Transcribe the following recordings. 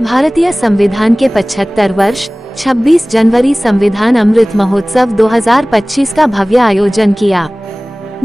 भारतीय संविधान के 75 वर्ष 26 जनवरी संविधान अमृत महोत्सव 2025 का भव्य आयोजन किया।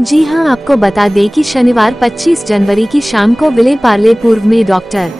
जी हां, आपको बता दें कि शनिवार 25 जनवरी की शाम को विले पार्ले पूर्व में डॉक्टर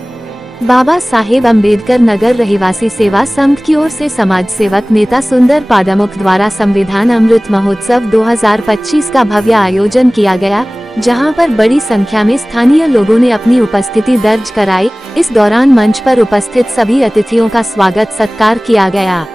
बाबा साहेब अम्बेडकर नगर रहवासी सेवा संघ की ओर से समाज सेवक नेता सुंदर पादामुख द्वारा संविधान अमृत महोत्सव 2025 का भव्य आयोजन किया गया, जहां पर बड़ी संख्या में स्थानीय लोगों ने अपनी उपस्थिति दर्ज कराई। इस दौरान मंच पर उपस्थित सभी अतिथियों का स्वागत सत्कार किया गया।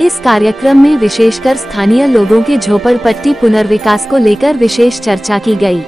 इस कार्यक्रम में विशेषकर स्थानीय लोगों के झोपड़पट्टी पुनर्विकास को लेकर विशेष चर्चा की गई।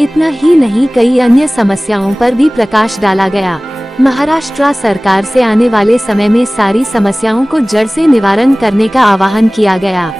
इतना ही नहीं, कई अन्य समस्याओं पर भी प्रकाश डाला गया। महाराष्ट्र सरकार से आने वाले समय में सारी समस्याओं को जड़ से निवारण करने का आह्वान किया गया।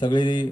सगळी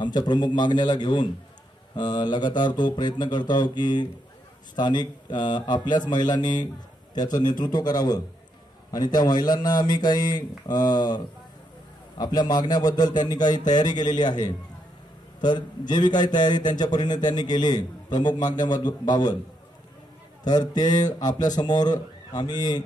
आमच्या प्रमुख मागण्याला घेऊन लगातार तो प्रयत्न करत आहोत की स्थानिक आपल्याच महिलांनी त्याचं नेतृत्व करावं आणि त्या महिलांना आम्ही काही आपल्या मागण्याबद्दल त्यांनी काही तयारी केलेली आहे। तर जे भी काही तयारी त्यांच्या परीने त्यांनी केली प्रमुख मागण्याबाबत, तर ते आपल्या समोर आम्ही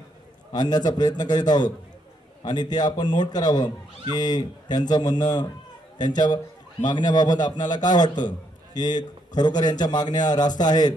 आणण्याचा प्रयत्न करीत आहोत आणि ते आपण नोट करावं की त्यांचं म्हणणं, त्यांच्या मागण्याबाबत आपल्याला काय वाटतं की खरोखर यांच्या मागण्या रास्त आहेत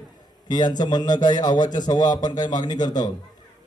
की यांचं म्हणणं काही आवाजच्या सव्वा आपण काही मागणी करत आहोत,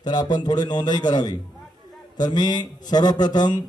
तर आपण थोडी नोंदही करावी। तर मी सर्वप्रथम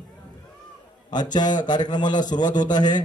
आजच्या कार्यक्रमाला सुरुवात होत आहे।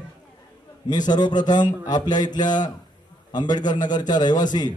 मी सर्वप्रथम आपल्या इथल्या आंबेडकर नगरच्या रहिवासी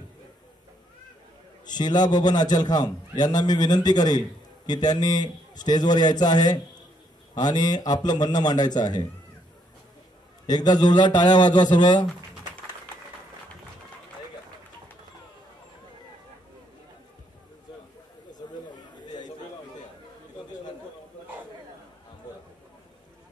शीला बबन अचलखाम यांना मी विनंती करेल की त्यांनी स्टेजवर यायचं आहे आणि आपलं म्हणणं मांडायचं आहे। एकदा जोरदार टाळ्या वाजवा सर्व।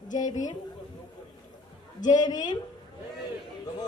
जय भीम, जय भीम।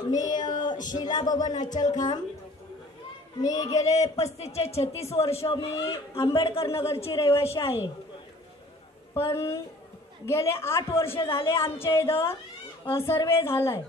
मी शीला बबन अचलखाम। मी गेले 35 ते 36 वर्ष मी आंबेडकर नगरची रहिवासी आहे, पण गेले 8 वर्ष झाले आमच्या इथं सर्वे झालाय।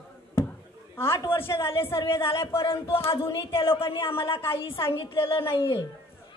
8 वर्ष झाले सर्वे झालाय, परंतु अजूनही त्या लोकांनी आम्हाला काही सांगितलेलं नाहीये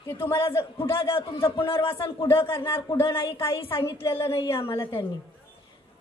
की तुम्हाला कुठं तुमचं पुनर्वसन कुठं करणार, कुठं नाही, काही सांगितलेलं नाहीये आम्हाला त्यांनी।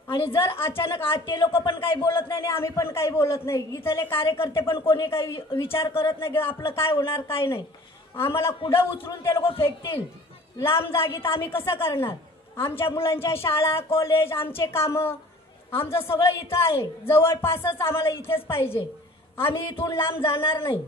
आणि जर अचानक ते लोक पण काही बोलत नाही आणि आम्ही पण काही बोलत नाही, इथले कार्यकर्ते पण कोणी काही विचार करत नाही की आपलं काय होणार काय नाही। आम्हाला कुठं उचलून ते लोक फेकतील लांब जागीत, आम्ही कसं करणार? आमच्या मुलांच्या शाळा कॉलेज, आमचे कामं, आमचं सगळं इथं आहे, जवळपासच आम्हाला इथेच पाहिजे। आम्ही इथून लांब जाणार नाही।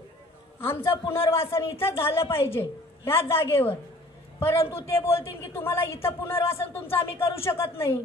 आमचं पुनर्वसन इथंच झालं पाहिजे ह्याच जागेवर। परंतु ते बोलतील की तुम्हाला इथं पुनर्वसन तुमचं आम्ही करू शकत नाही,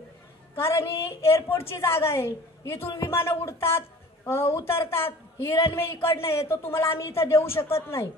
कारण ही एअरपोर्टची जागा आहे, इथून विमानं उडतात उतरतात, ही रनवे इकडनं आहे, तो तुम्हाला आम्ही इथं देऊ शकत नाही।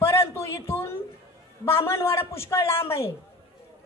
परंतु इथून बामणवाडा पुष्कळ लांब आहे,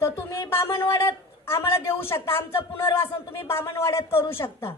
तर तुम्ही बामणवाड्यात आम्हाला देऊ शकता। आमचं पुनर्वसन तुम्ही बामणवाड्यात करू शकता,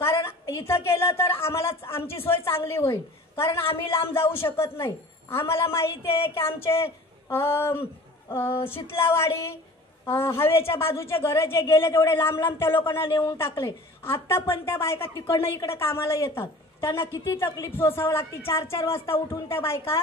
कारण इथं केलं तर आम्हाला आमची सोय चांगली होईल, कारण आम्ही लांब जाऊ शकत नाही। आम्हाला माहिती आहे की आमचे शितलावाडी हवेच्या बाजूचे घर जे गेले तेवढे लांब लांब त्या लोकांना नेऊन टाकले। आता पण त्या बायका तिकडनं इकडे कामाला येतात, त्यांना किती तकलीफ सोसावं लागते। 4-4 वाजता उठून त्या बायका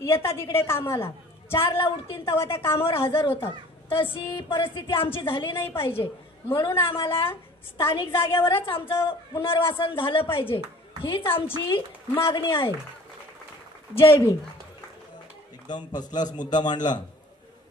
येतात इकडे कामाला, 4ला उठतील तेव्हा त्या कामावर हजर होतात। तशी परिस्थिती आमची झाली नाही पाहिजे, म्हणून आम्हाला स्थानिक जागेवरच आमचं पुनर्वसन झालं पाहिजे, हीच आमची मागणी आहे। जय भीम। एकदम फर्स्ट क्लास मुद्दा मांडला,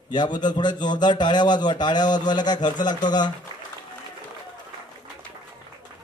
याबद्दल थोड्या जोरदार टाळ्या वाजवा। टाळ्या वाजवायला काय खर्च लागतो का?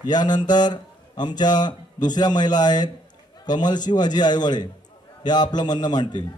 यानंतर आमच्या दुसऱ्या महिला आहेत कमल शिवाजी आयवळे, या आपलं म्हणणं मांडतील।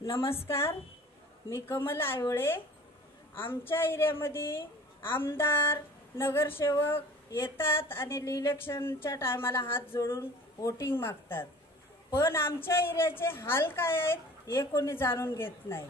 नमस्कार, मी कमल आयवळे। आमच्या एरियामध्ये आमदार नगरसेवक येतात आणि इलेक्शनच्या टायमाला हात जोडून वोटिंग मागतात, पण आमच्या एरियाचे हाल काय आहेत हे कोणी जाणून घेत नाही।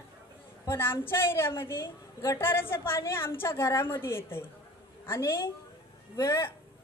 पण आमच्या एरियामध्ये गटाराचे पाणी आमच्या घरामध्ये येते आणि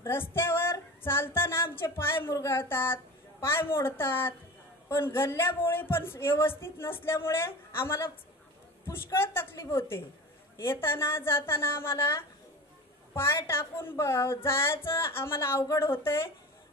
रस्त्यावर चालताना आमचे पाय मुरगळतात, पाय मोडतात, पण गल्ल्याबोळी पण व्यवस्थित नसल्यामुळे आम्हाला पुष्कळ तकलीफ होते. येताना जाताना आम्हाला पाय टाकून जायचं आम्हाला अवघड होतंय.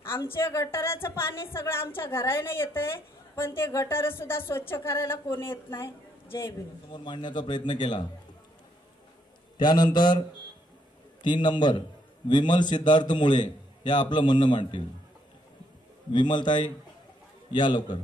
आमचे गटाराचं पाणी सगळं आमच्या घराने येतंय, पण ते गटार सुद्धा स्वच्छ करायला कोणी येत नाही. जय भीम. समोर मांडण्याचा प्रयत्न केला. त्यानंतर 3 नंबर विमल सिद्धार्थ मुळे या आपलं म्हणणं मांडतील. विमलताई या लवकर.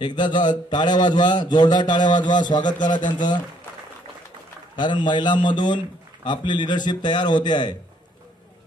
एकदा टाळ्या वाजवा, जोरदार टाळ्या वाजवा, स्वागत करा त्यांचं. कारण महिलांमधून आपली लिडरशिप तयार होते आहे,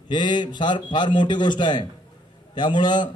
हे फार मोठी गोष्ट आहे. त्यामुळं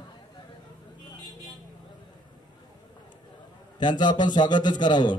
त्यांचं आपण स्वागतच करावं.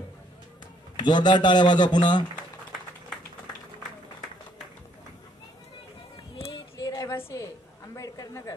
जोरदार टाळ्या वाजवा पुन्हा. मी इथली रहिवासी आहे, आंबेडकर नगर.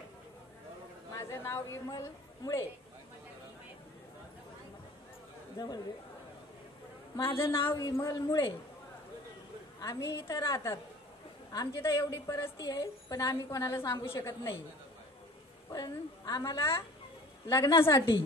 माझं नाव विमल मुळे. माझं नाव विमल मुळे. आम्ही इथं राहतात. आमची तर एवढी परिस्थिती आहे, पण आम्ही कोणाला सांगू शकत नाही. पण आम्हाला लग्नासाठी,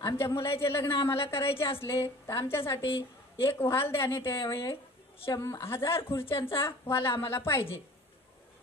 आमच्या मुलाचे लग्न आम्हाला करायचे असले तर आमच्यासाठी एक हॉल देण्यात यावे. 1000 खुर्च्यांचा हॉल आम्हाला पाहिजे,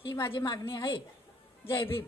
ही माझी मागणी आहे. जय भीम.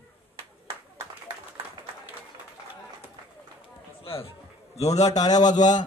जोरदार टाळ्या वाजवा.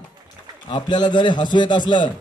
आपल्याला जरी हसू येत असलं,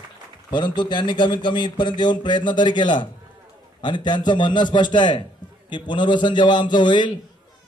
परंतु त्यांनी कमीत कमी इथपर्यंत येऊन प्रयत्न तरी केला. आणि त्यांचं म्हणणं स्पष्ट आहे की पुनर्वसन जेव्हा आमचं होईल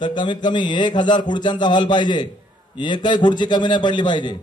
तर कमीत कमी 1000 खुर्च्यांचा हॉल पाहिजे. एकही खुर्ची कमी नाही पडली पाहिजे.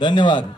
धन्यवाद.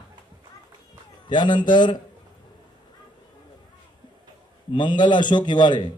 त्यानंतर मंगल अशोक हिवाळे.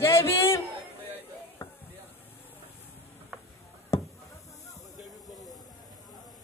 जय भीम.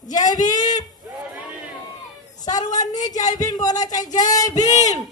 जय भीम. सर्वांनी जय भीम बोलायचं आहे. जय भीम.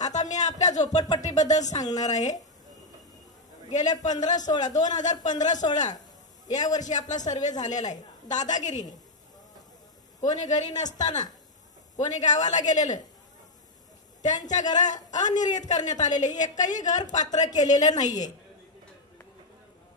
आता मी आपल्या झोपडपट्टीबद्दल सांगणार आहे. गेले 2015-16 या वर्षी आपला सर्वे झालेला आहे. दादागिरीने कोणी घरी नसताना, कोणी गावाला गेलेलं, त्यांच्या घरा अनिर्णित करण्यात आलेले, एकही घर पात्र केलेलं नाहीये.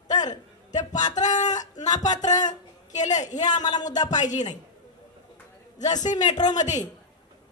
तर ते पात्र नापात्र केलं हे आम्हाला मुद्दा पाहिजे नाही. जशी मेट्रोमध्ये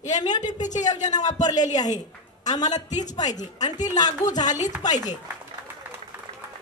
MUTPची योजना वापरलेली आहे, आम्हाला तीच पाहिजे आणि ती लागू झालीच पाहिजे.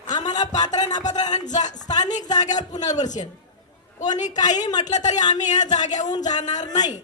आम्हाला पात्र नापात्र आणि स्थानिक जागेवर पुनर्वसन. कोणी काही म्हटलं तरी आम्ही या जागेवरून जाणार नाही.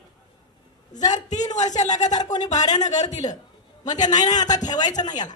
जर 3 वर्ष लगातार कोणी भाड्यानं घर दिलं, म्हणजे नाही आता ठेवायचं नाही याला,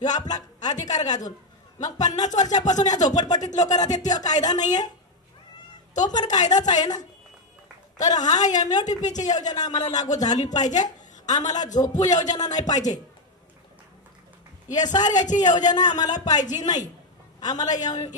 ह्यो आपला अधिकार गाजून, मग 50 वर्षापासून या झोपडपट्टीत लोक राहतात, तो कायदा नाहीये, तो पण कायदाच आहे ना. तर हा MUTPची योजना आम्हाला लागू झाली पाहिजे. आम्हाला झोपू योजना नाही पाहिजे. SRAची योजना आम्हाला पाहिजे नाही. आम्हाला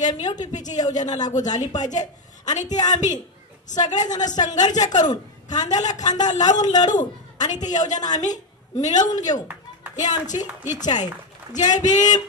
MUTPची योजना लागू झाली पाहिजे आणि ती आम्ही सगळेजण संघर्ष करून खांद्याला खांदा लावून लढू आणि ती योजना आम्ही मिळवून घेऊ, ही आमची इच्छा आहे. जय भीम.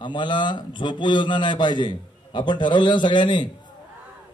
आम्हाला झोपू योजना नाही पाहिजे. आपण ठरवलं ना सगळ्यांनी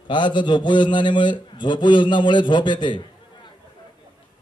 का झोपू योजनामुळे झोप येते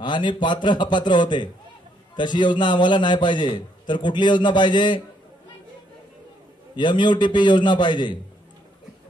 आणि पात्र अपात्र होते. तशी योजना आम्हाला नाही पाहिजे. तर कुठली योजना पाहिजे? MUTP योजना पाहिजे.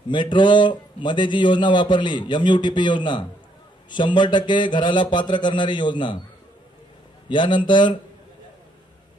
मेट्रो मध्ये जी योजना वापरली MUTP योजना, 100% घराला पात्र करणारी योजना. यानंतर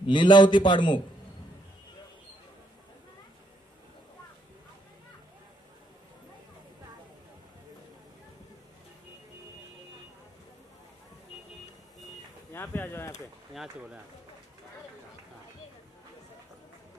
लीलावती पाडमुख. यहाँ पे आ जाओ, यहाँ पे, यहाँ से बोला.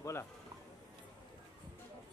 बोला.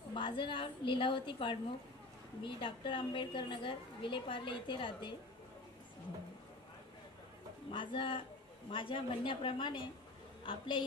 माझं नाव लीलावती पाडमुख. मी डॉक्टर आंबेडकर नगर विलेपार्ले इथे राहते. माझ्या म्हणण्याप्रमाणे आपल्या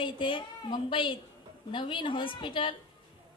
इथे मुंबईत नवीन हॉस्पिटल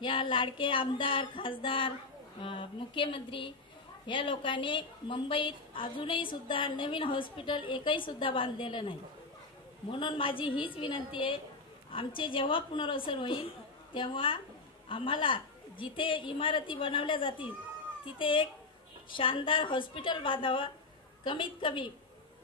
या लाडके आमदार, खासदार, मुख्यमंत्री या लोकांनी मुंबईत अजूनही सुद्धा नवीन हॉस्पिटल एकही सुद्धा बांधलेलं नाही. म्हणून माझी हीच विनंती आहे, आमचे जेव्हा पुनर्वसन होईल तेव्हा आम्हाला जिथे इमारती बनवल्या जातील तिथे एक शानदार हॉस्पिटल बांधावा. कमीत कमी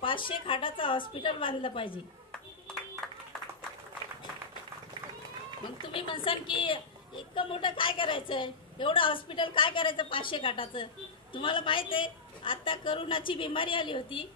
500 खाटाचं हॉस्पिटल बांधलं पाहिजे. मग तुम्ही म्हणसाल की इतकं मोठं काय करायचंय, एवढं हॉस्पिटल काय करायचं 500 खाटाचं. तुम्हाला माहित आहे आता करोनाची बिमारी आली होती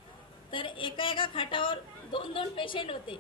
तर एका खाटावर 2-2 पेशंट होते.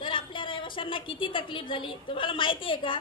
तर आपल्या रहिवाशांना किती तकलीफ झाली तुम्हाला माहिती आहे का.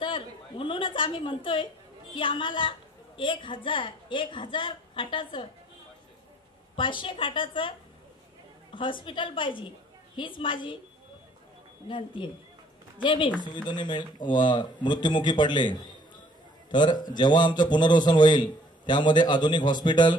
तर म्हणूनच आम्ही म्हणतोय की आम्हाला 1000 खाटाचं 500 खाटाचं हॉस्पिटल पाहिजे, हीच माझी विनंती आहे. जय भीम. सुविधेने मृत्युमुखी पडले तर जेव्हा आमचं पुनर्वसन होईल त्यामध्ये आधुनिक हॉस्पिटल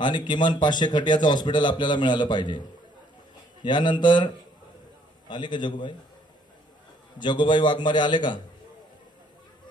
आणि किमान 500 खटियाचं हॉस्पिटल आपल्याला मिळालं पाहिजे. यानंतर आले का जगुबाई वाघमारे आले का.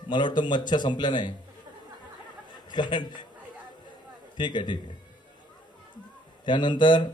मला वाटतं मच्छा संपल्या नाही कारण ठीक आहे. त्यानंतर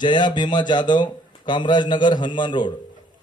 जया भीमा जाधव, कामराजनगर, हनुमान रोड.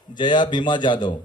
जया भीमा जाधव.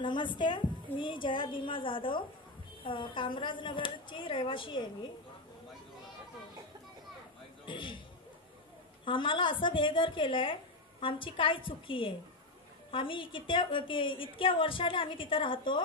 नमस्ते, मी जया भीमा जाधव, कामराजनगरची रहिवाशी आहे मी. आम्हाला असं बेघर केलंय, आमची काय चुकी आहे. आम्ही इतक्या वर्षाने आम्ही तिथं राहतो,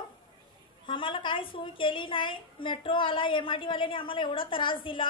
आम्हाला काय सोय केली नाही. मेट्रो आला, MID वाल्याने आम्हाला एवढा त्रास दिला.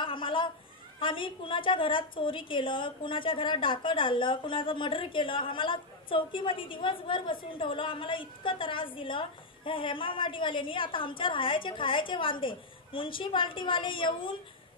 आम्ही कुणाच्या घरात चोरी केलं, कुणाच्या घरात डाकं डाललं, कुणाचं मर्डर केलं. आम्हाला चौकीमध्ये दिवसभर बसून ठेवलं. आम्हाला इतकं त्रास दिलं ह्या हेमावाडीवाल्यांनी. आता आमच्या राहायचे खायचे वांदे. म्युन्सिपाल्टीवाले येऊन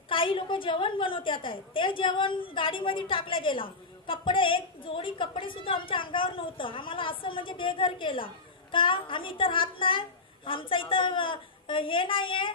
काही लोक जेवण बनवतात आहे, ते जेवण गाडीमध्ये टाकलं गेला. कपडे, एक जोडी कपडे सुद्धा आमच्या अंगावर नव्हतं. आम्हाला असं म्हणजे बेघर केलं का. आम्ही इथं राहत नाही, आमचं इथं हे नाही आहे.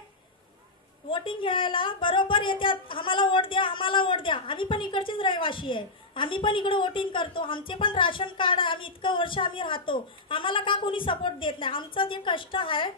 वोटिंग घ्यायला बरोबर येतात, आम्हाला वोट द्या, आम्हाला वोट द्या. आम्ही पण इकडचेच रहिवाशी आहे, आम्ही पण इकडे वोटिंग करतो. आमचे पण राशन कार्ड, आम्ही इतकं वर्ष आम्ही राहतो, आम्हाला का कोणी सपोर्ट देत नाही. आमचं जे कष्ट आहे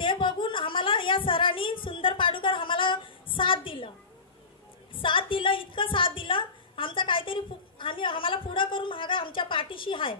ते बघून आम्हाला या सरांनी, सुंदर पाडुकर, आम्हाला साथ दिलं, इतकं साथ दिलं. आमचा काहीतरी आम्हाला पुढं करून मागा आमच्या पाठीशी आहे.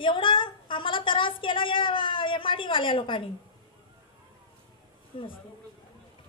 एवढा आम्हाला त्रास केला या MID वाल्या लोकांनी.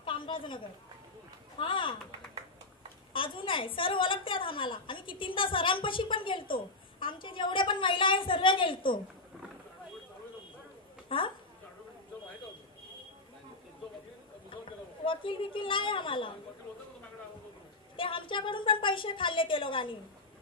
कामराजनगर हा अजून आहे, सर ओळखतात आम्हाला. आम्ही कितींदा सरांपाशी पण गेलतो, आमचे जेवढे पण महिला आहे सर्व गेलतो. हा वकील नाही आम्हाला. ते आमच्याकडून पण पैसे खाल्ले ते लोकांनी.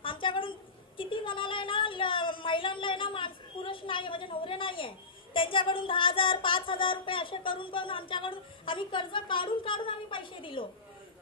आमच्याकडून किती जणाला आहे ना, महिलांना आहे ना, पुरुष नाही म्हणजे नवरे नाही आहे, त्यांच्याकडून 10,000 5,000 रुपये असे करून आमच्याकडून आम्ही कर्ज काढून आम्ही पैसे दिलो.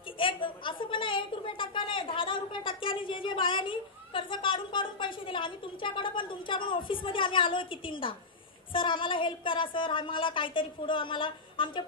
की एक असं पण 1 रुपये टक्का नाही, 10 रुपये टक्क्याने जे बायांनी कर्ज काढून पैसे दिले. आम्ही तुमच्या पण ऑफिसमध्ये आम्ही आलोय कितींदा. सर आम्हाला हेल्प करा, सर आम्हाला काहीतरी पुढं आम्हाला आमचे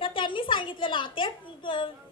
तर त्यांनी सांगितलेलं. ते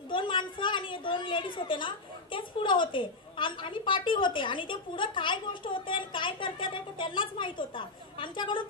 2 माणसं आणि 2 लेडीज होते ना, तेच पुढं होते, आम्ही पाठी होते. आणि ते पुढं काय गोष्ट होते आणि काय करतात ते त्यांनाच माहीत होता. आमच्याकडून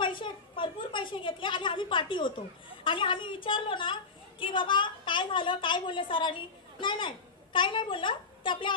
भरपूर पैसे घेतले आणि आम्ही पाठी होतो. आणि आम्ही विचारलो ना की बाबा काय झालं, काय बोलले सरांनी. नाही काय नाही बोललं, ते आपल्या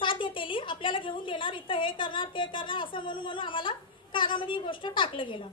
साथ देतेली, आपल्याला घेऊन देणार, इथं हे करणार ते करणार असं म्हणून आम्हाला कानामध्ये ही गोष्ट टाकलं गेलं.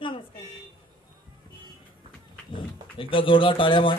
नमस्कार. एकदा जोरदार टाळ्या मार.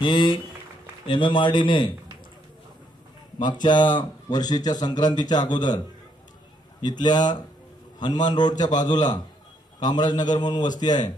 ही MMRDने मागच्या वर्षीच्या संक्रांतीच्या अगोदर इथल्या हनुमान रोडच्या बाजूला कामराजनगर म्हणून वस्ती आहे,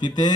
तिथे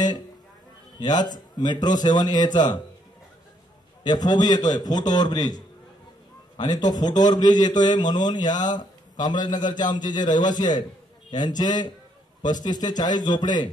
याच मेट्रो 7A FOB येतोय, फूट ओव्हरब्रिज. आणि तो फूट ओव्हरब्रिज येतोय म्हणून या कामराजनगरचे आमचे जे रहिवासी आहेत यांचे 35 ते 40 झोपडे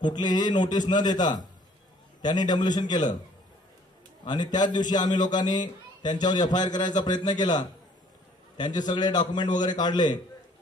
कुठलीही नोटीस न देता त्यांनी डेमोलिशन केलं. आणि त्याच दिवशी आम्ही लोकांनी त्यांच्यावर FIR करायचा प्रयत्न केला. त्यांचे सगळे डॉक्युमेंट वगैरे काढले.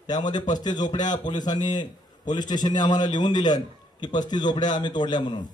त्यामध्ये 35 झोपड्या पोलीस स्टेशनने आम्हाला लिहून दिल्या की 35 झोपड्या आम्ही तोडल्या म्हणून.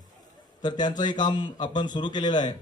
तर त्यांचंही काम आपण सुरू केलेलं आहे.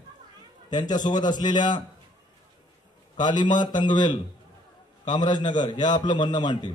त्यांच्यासोबत असलेल्या कालिमा तंगवेल, कामराजनगर, या आपलं म्हणणं मांडतील.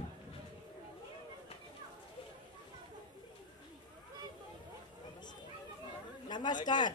नमस्कार.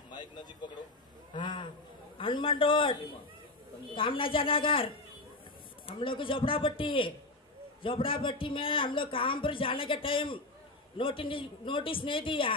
हाँ, हनुमान रोड, कामराजनगर, हम लोग की झोपड़ापट्टी झोपड़ापट्टी में हम लोग काम पर जाने के टाइम नोटिस नहीं दिया,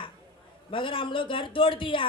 मगर हम लोग घर तोड़ दिया।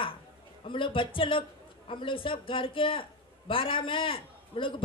हम लोग बच्चे लोग हम लोग सब घर के बारह में हम लोग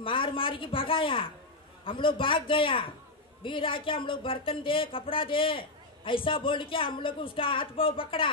मार मार के भगाया। हम लोग भाग गया, फिर आके हम लोग बर्तन दे कपड़ा दे ऐसा बोल के हम लोग उसका हाथ पाँव पकड़ा।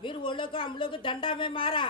फिर वो लोग को हम लोग डंडा में मारा,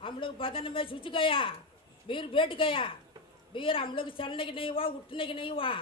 हम लोग बदन में सूझ गया, फिर बैठ गया। फिर हम लोग चलने की नहीं हुआ, उठने की नहीं हुआ।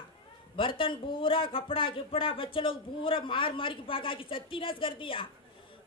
बर्तन पूरा कपड़ा किपड़ा बच्चे लोग पूरा मार मार के भगा के सत्यानाश कर दिया।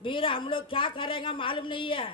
फिर हम लोग क्या करेंगे मालूम नहीं है,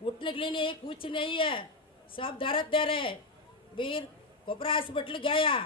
उठने के लिए नहीं, कुछ नहीं है, सब दर्द दे रहे। फिर कोपरा हॉस्पिटल गया,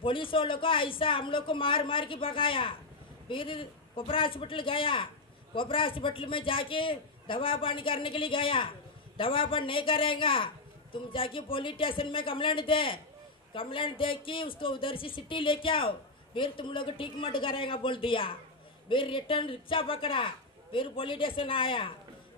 पुलिस वालों को ऐसा हम लोग को मार मार के भगाया। फिर कोपरा हॉस्पिटल गया, कोपरा हॉस्पिटल में जाके दवा पानी करने के लिए गया, दवा पानी नहीं करेगा, तुम जाके पुलिस स्टेशन में कंप्लेंट दे कि उसको उधर से सिटी लेके आओ, फिर तुम लोग ठीक मत करेगा बोल दिया। फिर रिटर्न रिक्शा पकड़ा, फिर पुलिस स्टेशन आया,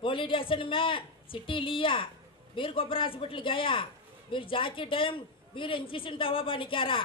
पुलिस स्टेशन में सिटी लिया, फिर कोपरा हॉस्पिटल गया, फिर जाके टाइम फिर इंजेक्शन दवा पानी करा।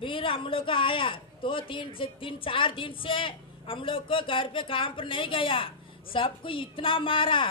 फिर हम लोग का आया तो 3-4 दिन से हम लोग को घर पे काम पर नहीं गया। सबको इतना मारा,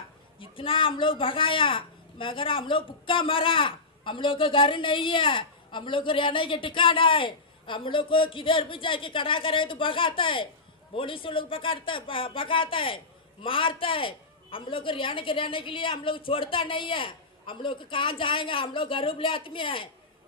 इतना हम लोग भगाया, मगर हम लोग भुक्का मरा। हम लोग का घर नहीं है, हम लोग को रहने के ठिकाना है। हम लोग को किधर भी जाके खड़ा करे तो भगाता है, पुलिस लोग भगाता है, मारता है। हम लोग को रहने के लिए हम लोग छोड़ता नहीं है। हम लोग कहाँ जाएगा, हम लोग गरीब आदमी है,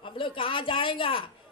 हम लोग कहाँ जाएगा।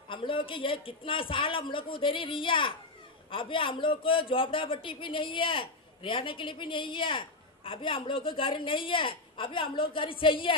हम लोग के ये कितना साल हम लोग को उधर ही रिया। अभी हम लोग को झोपड़ापट्टी भी नहीं है, रहने के लिए भी नहीं है, अभी हम लोग को घर नहीं है, अभी हम लोग घर चाहिए,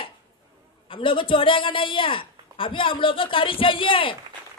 हम लोग को छोड़ेगा नहीं है, अभी हम लोग को घर चाहिए,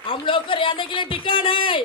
हम लोग को रहने के लिए ठिकाना है।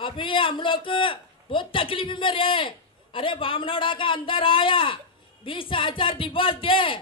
अभी हम लोग को बहुत तकलीफ में रहे। अरे बामनोड़ा का अंदर आया, 20,000 डिपोजिट दे,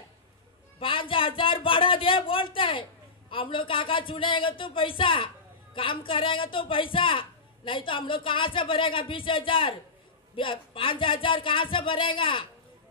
5,000 भाड़ा दे बोलते हैं। हम लोग काका चुनेगा तो पैसा, काम करेगा तो पैसा, नहीं तो हम लोग कहाँ से भरेगा 20,000 5,000 कहाँ से भरेगा।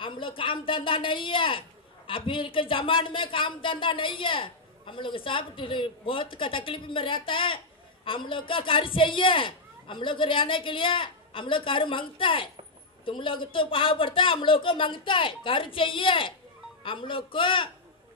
हम लोग काम धंधा नहीं है, अभी के जमाने में काम धंधा नहीं है। हम लोग सब बहुत तकलीफ में रहता है। हम लोग का घर चाहिए, हम लोग रहने के लिए हम लोग घर मांगता है। तुम लोग तो पाव पड़ता है, हम लोग को मांगता है, घर चाहिए हम लोग को।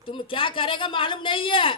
तुम क्या करेगा मालूम नहीं है,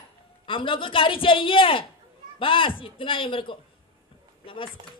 हम लोग को घर चाहिए, बस इतना ही मेरे को। नमस्कार।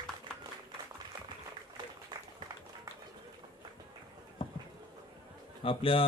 आपल्या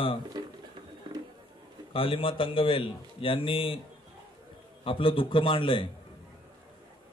कालिमा तंगवेल यांनी आपलं दुःख मांडलंय,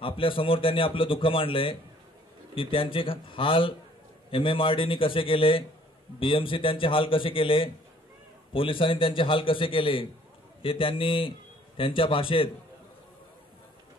आपल्या समोर त्यांनी आपलं दुःख मांडलंय की त्यांचे हाल MMRDनी कसे केले, BMC त्यांचे हाल कसे केले, पोलिसांनी त्यांचे हाल कसे केले, हे त्यांनी त्यांच्या भाषेत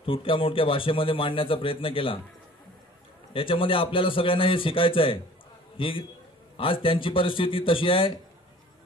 तुटक्या मोठक्या भाषेमध्ये मांडण्याचा प्रयत्न केला। याच्यामध्ये आपल्याला सगळ्यांना हे शिकायचं आहे। ही आज त्यांची परिस्थिती तशी आहे,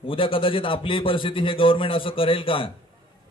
उद्या कदाचित आपली परिस्थिती हे गव्हर्नमेंट असं करेल का,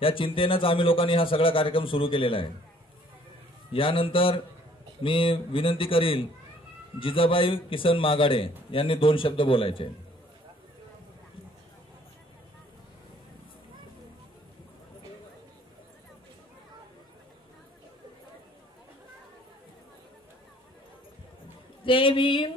या चिंतेनेच आम्ही लोकांनी हा सगळा कार्यक्रम सुरू केलेला आहे। यानंतर मी विनंती करील जिजाबाई किसन मागाडे यांनी 2 शब्द बोलायचे। जय भीम,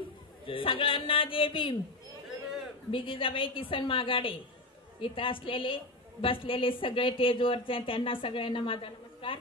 सगळ्यांना जय भीम। मी जिजाबाई किसन मागाडे, इथं असलेले बसलेले सगळे स्टेजवरचे त्यांना सगळ्यांना माझा नमस्कार,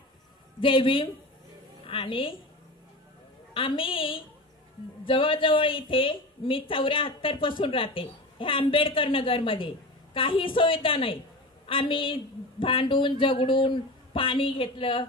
जय भीम। आणि आम्ही जवळजवळ इथे मी 74 पासून राहते, हे आंबेडकर नगरमध्ये काही सुविधा नाही। आम्ही भांडून झगडून पाणी घेतलं,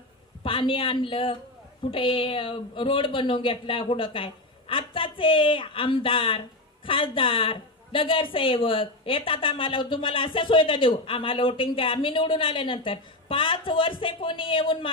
पाणी आणलं, कुठे रोड बनवून घेतला, कुठं काय। आत्ताचे आमदार खासदार नगरसेवक येतात, आम्हाला तुम्हाला अशा सुविधा देऊ, आम्हाला वोटिंग द्या। आम्ही निवडून आल्यानंतर 5 वर्षे कोणी येऊन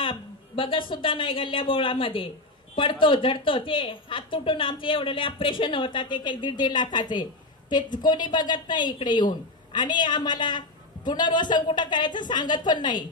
बघत सुद्धा नाही, गल्ल्या बोळामध्ये पडतो झडतो, ते हात तुटून आमचे एवढे ऑपरेशन होतात 1-1.5 लाखाचे, ते कोणी बघत नाही इकडे येऊन। आणि आम्हाला पुनर्वसन कुठं करायचं सांगत पण नाही।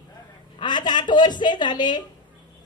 आज 8 वर्षे झाले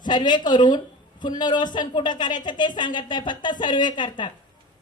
सर्वे करून, पुनर्वसन कुठं करायचं ते सांगत नाही, फक्त सर्वे करतात।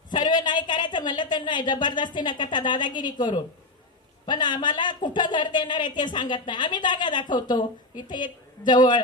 सर्वे नाही करायचं म्हणलं तर नाही, जबरदस्ती न करता दादागिरी करून, पण आम्हाला कुठं घर देणार आहे ते सांगत नाही। आम्ही जागा दाखवतो इथे जवळ,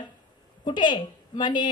कुठे म्हणे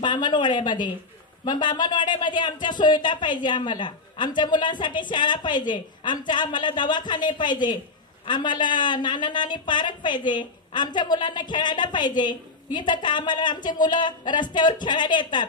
बामणवाड्यामध्ये. मग बामणवाड्यामध्ये आमच्या सुविधा पाहिजे, आम्हाला आमच्या मुलांसाठी शाळा पाहिजे, आम्हाला दवाखाने पाहिजे, आम्हाला नाना नानी पार्क पाहिजे, आमच्या मुलांना खेळायला पाहिजे. इथं का आम्हाला आमचे मुलं रस्त्यावर खेळायला येतात,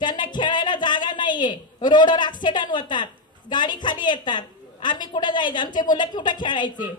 त्यांना खेळायला जागा नाहीये, रोडवर ऍक्सिडेंट होतात, गाडी खाली येतात. आम्ही कुठे जायचं, आमचे मुलं कुठं खेळायचे?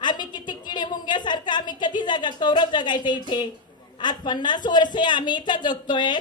आम्ही किती किडी मुंग्यासारखं आम्ही कधी कौरव जगायचं इथे? आज 50 वर्षे आम्ही इथं जगतोय,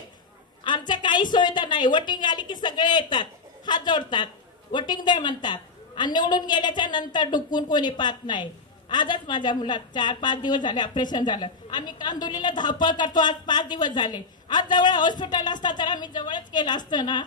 आमच्या काही सुविधा नाही. वोटिंग आली की सगळे येतात, हात जोडतात, वोटिंग दे म्हणतात, आणि निवडून गेल्याच्या नंतर डुकून कोणी पाहत नाही. आजच माझ्या मुलात 4-5 दिवस झाले ऑपरेशन झालं. आम्ही कांदुलीला धावपळ करतो, आज 5 दिवस झाले. आज जवळ हॉस्पिटल असता तर आम्ही जवळच केलं असतं ना,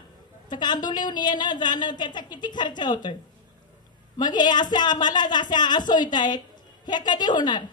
तर कांदुलीहून येणं जाणं त्याचा किती खर्च होतोय. मग हे असे आम्हाला अशा असुविधा आहेत, हे कधी होणार?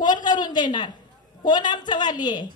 कोण करून देणार? कोण आमचं वाली आहे?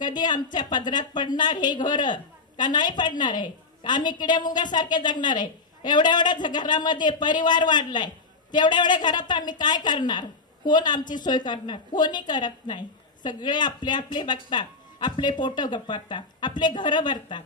कधी आमच्या पदरात पडणार हे घर का नाही पडणार आहे? आम्ही किड्यामुंग्यासारखे जगणार आहे? एवढ्या घरामध्ये परिवार वाढलाय, तेवढ्या घरात आम्ही काय करणार? कोण आमची सोय करणार? कोणी करत नाही. सगळे आपले आपले बघतात, आपले पोट गप्पतात, आपले घर भरतात.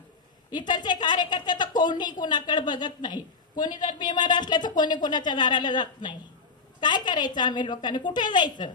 इतरचे कार्यकर्ते तर कोणी कुणाकडे बघत नाही. कोणी जर बिमार असले तर कोणी कुणाच्या दाराला जात नाही. काय करायचं आम्ही लोकांनी? कुठे जायचं?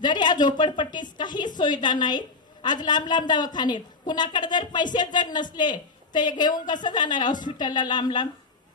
जर या झोपडपट्टीत काहीच सुविधा नाहीत, आज लांब लांब दवाखानेत, कुणाकडे जर पैसे जर नसले तर घेऊन कसं जाणार हॉस्पिटलला लांब लांब?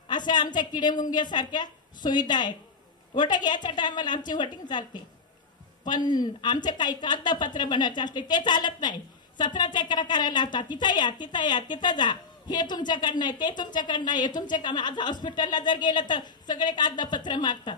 अशा आमच्या किडेमुंग्यासारख्या सुविधा आहेत. वोट घ्यायच्या टायमाला आमची वोटिंग चालते, पण आमचे काही कागदपत्र बनवायचे असते ते चालत नाही. 17 चक्र करायला लावतात, तिथं या तिथं या तिथं जा, हे तुमच्याकडनं आहे ते तुमच्याकडनं आहे, तुमचे काम. आज हॉस्पिटलला जर गेलं तर सगळे कागदपत्र मागतात.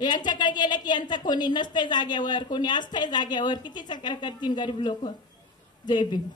यांच्याकडे गेलं की यांचं कोणी नसते जागेवर, कोणी असतंय जागेवर. किती चक्र करतील गरीब लोक. जय भीम.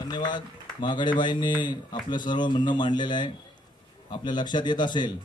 धन्यवाद. महागडेबाईंनी आपलं सर्व म्हणणं मांडलेलं आहे. आपल्या लक्षात येत असेल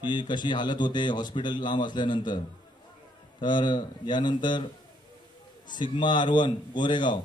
की कशी हालत होते हॉस्पिटल लांब असल्यानंतर. तर यानंतर सिग्मा R1 गोरेगाव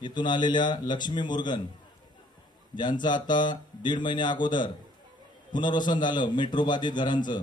इथून आलेल्या लक्ष्मी मुरगन, ज्यांचं आता 1.5 महिने अगोदर पुनर्वसन झालं मेट्रो बाधित घरांचं,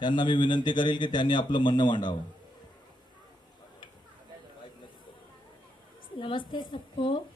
त्यांना मी विनंती करेल की त्यांनी आपलं म्हणणं मांडावं. नमस्ते सबको.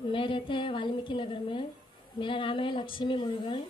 मैं रहते हैं वाल्मीकि नगर में. मेरा नाम है लक्ष्मी मुरुगन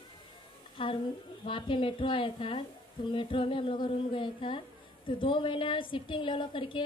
और वहाँ पे मेट्रो आया था, तो मेट्रो में हम लोग का रूम गया था, तो 2 महीना शिफ्टिंग ले लो करके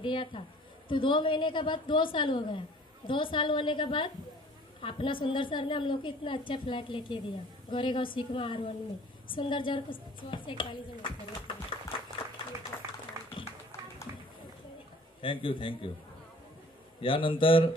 दिया था. तो 2 महीने के बाद 2 साल हो गया. 2 साल होने के बाद अपना सुंदर सर ने हम लोग को इतना अच्छा फ्लैट लेके दिया गोरेगांव सिग्मा R1 में. सुंदर जर को 41 थँक्यू. यानंतर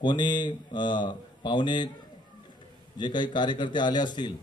कोणी पाहुणे जे काही कार्यकर्ते आले असतील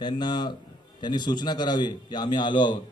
त्यांनी सूचना करावी की आम्ही आलो आहोत.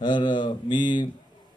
तर मी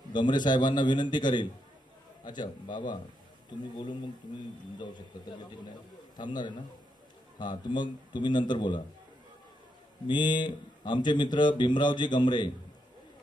गमरे साहेबांना विनंती करेल. अच्छा बाबा, तुम्ही बोलून मग तुम्ही जाऊ शकता. तर ठीक नाही, थांबणार आहे ना? हां, मग तुम्ही नंतर बोला. मी आमचे मित्र भीमरावजी गमरे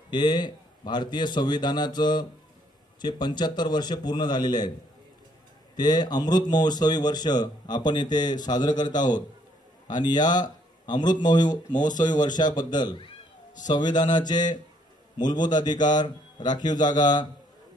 हे भारतीय संविधानाचं 75 वर्ष पूर्ण झालेले आहेत. ते अमृत महोत्सवी वर्ष आपण येथे साजरं करत आहोत. आणि या अमृत महोत्सवी वर्षाबद्दल संविधानाचे मूलभूत अधिकार, राखीव जागा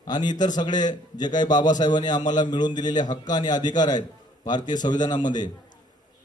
आणि इतर सगळे जे काही बाबासाहेबांनी आम्हाला मिळवून दिलेले हक्क आणि अधिकार आहेत भारतीय संविधानामध्ये,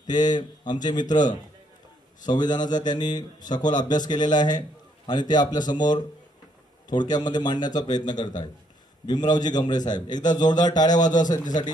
ते आमचे मित्र संविधानाचा त्यांनी सखोल अभ्यास केलेला आहे आणि ते आपल्यासमोर थोडक्यामध्ये मांडण्याचा प्रयत्न करत आहेत. भीमरावजी गमरे साहेब, एकदा जोरदार टाळ्या वाजवा त्यांच्यासाठी.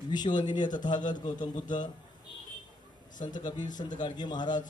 विश्ववंदनीय तथागत गौतम बुद्ध, संत कबीर, संत गाडगे महाराज,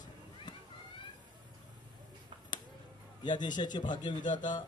या देशाचे भाग्यविधाता,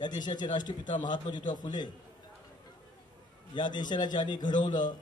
या देशाचे राष्ट्रपिता महात्मा ज्योतिबा फुले, या देशाला ज्यांनी घडवलं,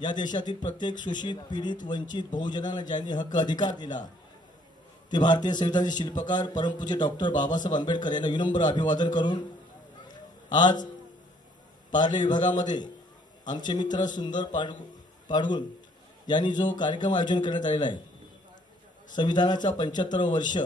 या देशातील प्रत्येक शोषित, पीडित, वंचित बहुजनांना ज्यांनी हक्क अधिकार दिला, ते भारतीय संविधानाचे शिल्पकार परमपूज्य डॉक्टर बाबासाहेब आंबेडकर यांना विनम्र अभिवादन करून आज पार्ले विभागामध्ये आमचे मित्र सुंदर पाडगुल यांनी जो कार्यक्रम आयोजन करण्यात आलेला आहे, संविधानाचा 75 वर्ष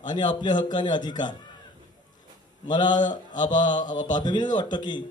आणि आपले हक्क आणि अधिकार, मला अभिनंदन वाटतं की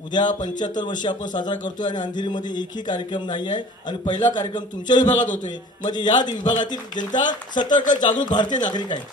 उद्या 75 वर्षे आपण साजरा करतोय आणि अंधेरीमध्ये एकही कार्यक्रम नाही आहे आणि पहिला कार्यक्रम तुमच्या विभागात होतोय. म्हणजे या विभागातील जनता सतर्क जागरूक भारतीय नागरिक आहे.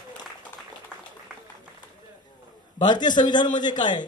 भारतीय संविधान म्हणजे काय आहे,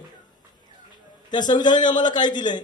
त्या संविधानाने आम्हाला काय दिलंय.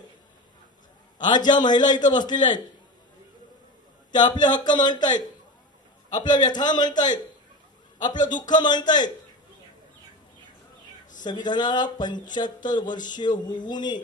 आज ज्या महिला इथं बसलेल्या आहेत त्या आपले हक्क मांडतायत, आपल्या व्यथा मांडतायत, आपलं दुःख मांडतायत. संविधानाला 75 वर्षे होऊनही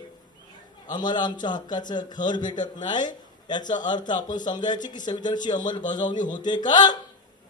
आम्हाला आमच्या हक्काचं घर भेटत नाही. याचा अर्थ आपण समजायचे की संविधानाची अंमलबजावणी होते का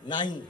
नाही.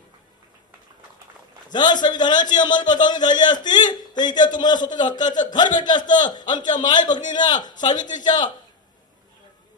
जर संविधानाची अंमलबजावणी झाली असती तर इथे तुम्हाला स्वतःच्या हक्काचं घर भेटलं असतं. आमच्या माय भगिनींना, सावित्रीच्या,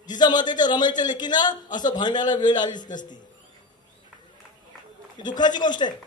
जिजामातेच्या, रमाईच्या लेकींना असं भांडायला वेळ आलीच नसती. ही दुःखाची गोष्ट आहे.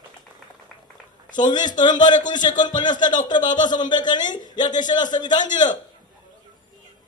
26 नोव्हेंबर 1949 डॉक्टर बाबासाहेब आंबेडकरांनी या देशाला संविधान दिलं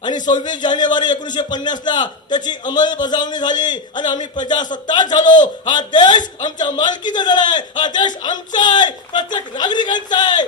आणि 26 जानेवारी 1950 त्याची अंमलबजावणी झाली आणि आम्ही प्रजासत्ताक झालो. हा देश आमच्या मालकीचा झालाय, हा देश आमचा आहे, प्रत्येक नागरिकांचा आहे.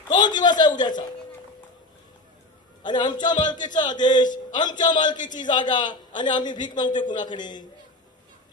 तो दिवस आहे उद्याचा. आणि आमच्या मालकीचा देश, आमच्या मालकीची जागा आणि आम्ही भीक मागतोय कुणाकडे,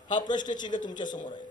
हा प्रश्नचिन्ह तुमच्या समोर आहे.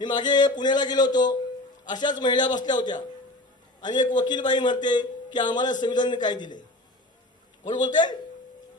मी मागे पुण्याला गेलो होतो, अशाच महिला बसल्या होत्या आणि एक वकील बाई म्हणते की आम्हाला संविधानाने काय दिले. कोण बोलते?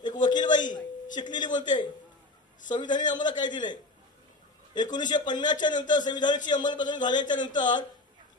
एक वकील बाई शिकलेली बोलते संविधानाने आम्हाला काय दिले. 1950च्या नंतर संविधानाची अंमलबजावणी झाल्याच्या नंतर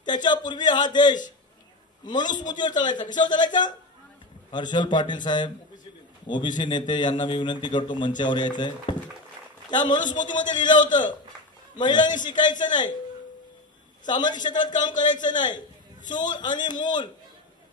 त्याच्यापूर्वी हा देश मनुस्मृतीवर चालायचा. कशावर चालायचा? हर्षल पाटील साहेब, ओबीसी नेते, यांना मी विनंती करतो मंचावर यायचंय. त्या मनुस्मृतीमध्ये लिहिलं होतं महिलांनी शिकायचं नाही, सामाजिक क्षेत्रात काम करायचं नाही, चूल आणि मूल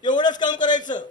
एवढंच काम करायचं.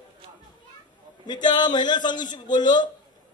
मी त्या महिलांना सांगू बोललो,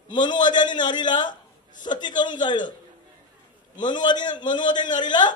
मनुवाद्यांनी नारीला सती करून जाळलं, मनुवाद्यांनी नारीला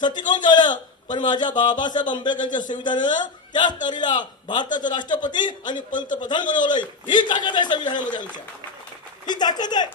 सती करून जाळलं, पण माझ्या बाबासाहेब आंबेडकरांच्या संविधानानं त्याच नारीला भारताचा राष्ट्रपती आणि पंतप्रधान बनवलंय. ही ताकद आहे संविधानामध्ये आमच्या. ही ताकद आहे,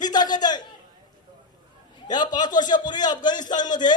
ही ताकद आहे. या 5 वर्षापूर्वी अफगाणिस्तानमध्ये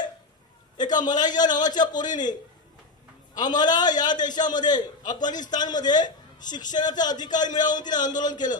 एका मलायका नावाच्या पोरीने आम्हाला या देशामध्ये, अफगाणिस्तानमध्ये शिक्षणाचा अधिकार मिळवून तिने आंदोलन केलं.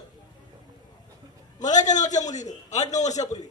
मलायका नावाच्या मुलीने 8-9 वर्षापूर्वी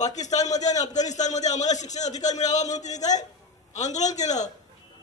पाकिस्तानमध्ये आणि अफगाणिस्तानमध्ये आम्हाला शिक्षण अधिकार मिळावा म्हणून तिने काय आंदोलन केलं.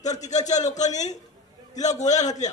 तर तिकडच्या लोकांनी तिला गोळ्या घातल्या.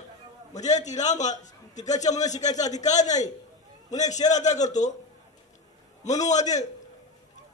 म्हणजे तिकडच्या मुलं शिकायचा अधिकार नाही म्हणून एक शेर अदा करतो, मनुवादी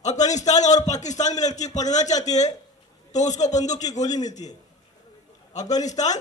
अफगानिस्तान और पाकिस्तान में लड़की पढ़ना चाहती है तो उसको बंदूक की गोली मिलती है. अफगानिस्तान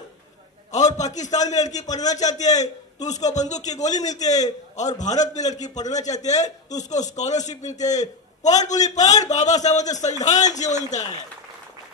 और पाकिस्तान में लड़की पढ़ना चाहती है तो उसको बंदूक की गोली मिलती है और भारत में लड़की पढ़ना चाहती है तो उसको स्कॉलरशिप मिलते है. पण मुली पण बाबासाहेबांचं संविधान जिवंत आहे.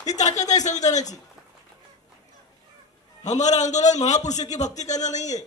ही ताकद आहे संविधानाची. हमारा आंदोलन महापुरुषों की भक्ति करना नहीं है,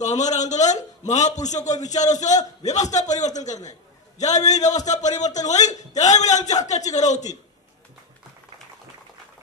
तो हमारा आंदोलन महापुरुषों को विचारों से व्यवस्था परिवर्तन करना है. ज्यावेळी व्यवस्था परिवर्तन होईल त्यावेळी आमच्या हक्काची घरं होतील.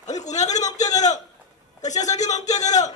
आम्ही कुणाकडे मागतोय घरं? कशासाठी मागतोय घरं?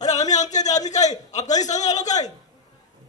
अरे आम्ही काय अफगाणिस्तानवर आलो काय?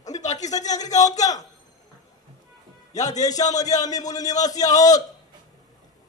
आम्ही पाकिस्तानचे नागरिक आहोत का? या देशामध्ये आम्ही मूल निवासी आहोत.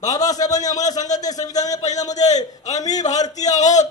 बाबासाहेबांनी आम्हाला सांगितले संविधानाने पहिल्यामध्ये, आम्ही भारतीय आहोत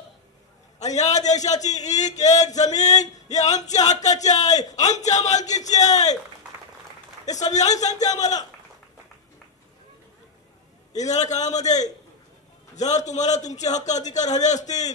आणि या देशाची एक जमीन ही आमच्या हक्काची आहे, आमच्या मालकीची आहे. हे संविधान सांगते आम्हाला. येणाऱ्या काळामध्ये जर तुम्हाला तुमचे हक्क अधिकार हवे असतील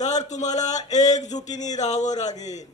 तर तुम्हाला एकजुटीने राहावं लागेल.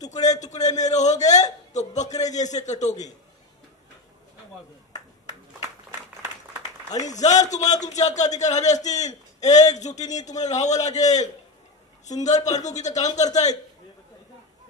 तुकडे तुकडे में रहोगे तो बकरे जैसे कटोगे. आणि जर तुम्हाला तुमचे हक्क अधिकार हवे असतील एकजुटीने तुम्हाला राहावं लागेल. सुंदर पाठबुक इथं काम करतायत.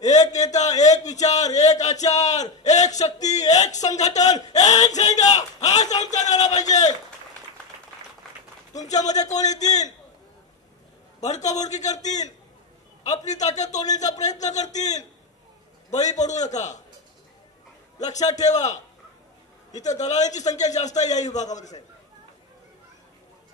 एक नेता, एक विचार, एक आचार, एक शक्ती, एक संघटन, एक झेंडा, हाच आमचा नारा पाहिजे. तुमच्यामध्ये कोण येतील, भडकाभडकी करतील, आपली ताकद तोडण्याचा प्रयत्न करतील, बळी पडू नका. लक्षात ठेवा, इथं दलालांची संख्या जास्त आहे या विभागामध्ये साहेब.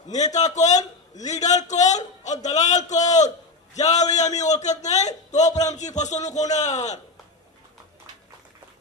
नेता कोण, लीडर कोण और दलाल कोण, ज्यावेळी आम्ही ओळखत नाही तोपर्यंत आमची फसवणूक होणार.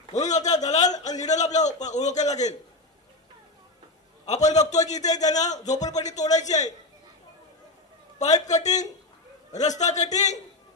म्हणून आता दलाल आणि लीडरला आपल्याला ओळखायला लागेल. आपण बघतोय की इथे त्यांना झोपडपट्टी तोडायची आहे. पाईप कटिंग, रस्ता कटिंग,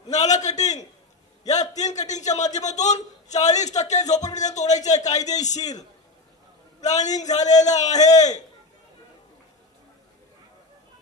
नाला कटिंग या 3 कटिंगच्या माध्यमातून 40% झोपडपट्टी तोडायचे कायदेशीर प्लॅनिंग झालेलं आहे.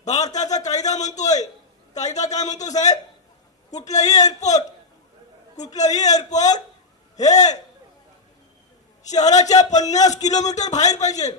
भारताचा कायदा म्हणतोय, कायदा काय म्हणतो साहेब? कुठलंही एअरपोर्ट हे शहराच्या 50 किलोमीटर बाहेर पाहिजे.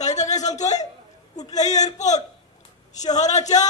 कायदा काय सांगतोय? कुठलंही एअरपोर्ट शहराच्या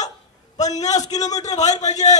50 किलोमीटर बाहेर पाहिजे.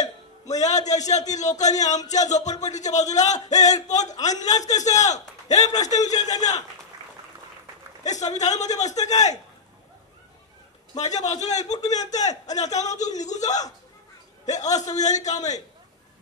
मग या देशातील लोकांनी आमच्या झोपडपट्टीच्या बाजूला हे एअरपोर्ट आणलंच कसं? हे प्रश्न विचार त्यांना. हे संविधानामध्ये बसतं काय? माझ्या बाजूला एअरपोर्ट तुम्ही आणताय आणि आता तुम्ही निघून जा. हे असंविधानिक काम आहे.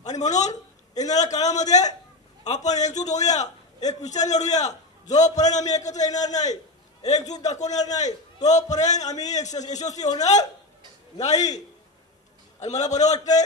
आणि म्हणून येणाऱ्या काळामध्ये आपण एकजूट होऊया, एक विचार लढूया. जोपर्यंत आम्ही एकत्र येणार नाही, एकजूट दाखवणार नाही, तोपर्यंत आम्ही यशस्वी होणार नाही. आणि मला बरं वाटतंय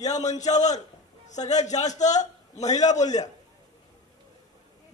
की या मंचावर सगळ्यात जास्त महिला बोलल्या.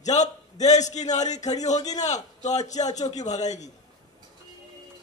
जब देश की नारी खड़ी होगी ना तो अच्छे अच्छों की भगाएगी.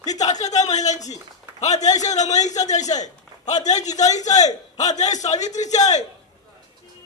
ही ताकद आहे महिलांची. हा देश आहे रमाईचा देश आहे, हा देश जिजाईचा आहे, हा देश सावित्रीचा आहे.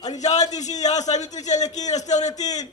आणि ज्या दिवशी या सावित्रीच्या लेखी रस्त्यावर येतील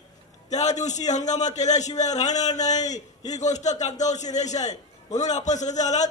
त्या दिवशी हंगामा केल्याशिवाय राहणार नाही. ही गोष्ट कागदावरची रेष आहे. म्हणून आपण सगळे आलात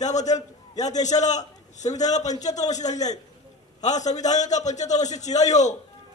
त्याबद्दल या देशाला संविधानाला 75 वर्ष झालेली आहेत. हा संविधानाचा 75 वर्ष चिराई हो.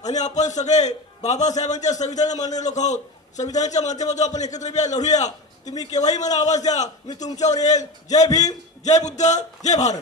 आणि आपण सगळे बाबासाहेबांच्या संविधान मानणारे लोक आहोत. संविधानाच्या माध्यमातून आपण एकत्र लढूया. तुम्ही केव्हाही मला आवाज द्या, मी तुमच्यावर येईल. जय भीम, जय बुद्ध, जय भारत.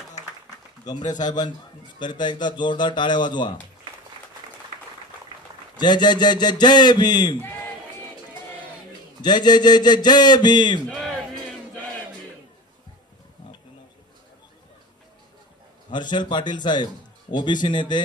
गमरे साहेबांकरिता एकदा जोरदार टाळ्या वाजवा. जय जय जय जय जय भीम, जय जय जय जय जय भीम. हर्षल पाटील साहेब ओबीसी नेते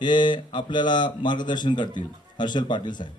हे आपल्याला मार्गदर्शन करतील. हर्षल पाटील साहेब.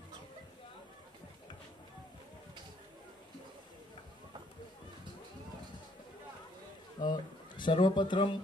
सर्वप्रथम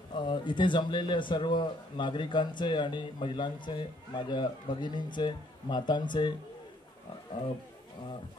इथे जमलेल्या सर्व नागरिकांचे आणि महिलांचे, माझ्या भगिनींचे, मातांचे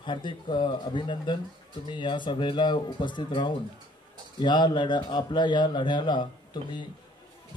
हार्दिक अभिनंदन. तुम्ही या सभेला उपस्थित राहून आपल्या या लढ्याला तुम्ही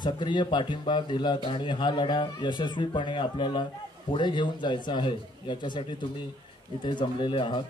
सक्रिय पाठिंबा दिलात आणि हा लढा यशस्वीपणे आपल्याला पुढे घेऊन जायचा आहे, याच्यासाठी तुम्ही इथे जमलेले आहात.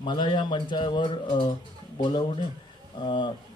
मला या मंचावर बोलवून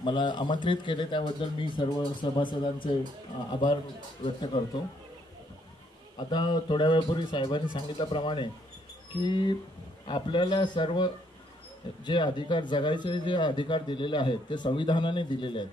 मला आमंत्रित केले त्याबद्दल मी सर्व सभासदांचे आभार व्यक्त करतो. आता थोड्या वेळापूर्वी साहेबांनी सांगितल्याप्रमाणे की आपल्याला सर्व जे अधिकार जगायचे जे अधिकार दिलेले आहेत ते संविधानाने दिलेले आहेत.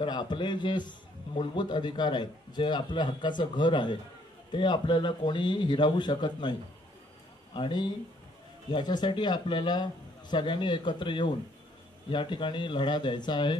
तर आपले जे मूलभूत अधिकार आहेत, जे आपल्या हक्काचं घर आहे, ते आपल्याला कोणीही हिरावू शकत नाही. आणि याच्यासाठी आपल्याला सगळ्यांनी एकत्र येऊन या ठिकाणी लढा द्यायचा आहे.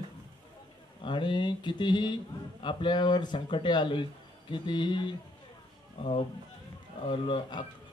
आणि कितीही आपल्यावर संकटे आले,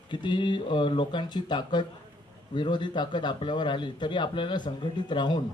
कितीही लोकांची ताकद, विरोधी ताकद आपल्यावर आली, तरी आपल्याला संघटित राहून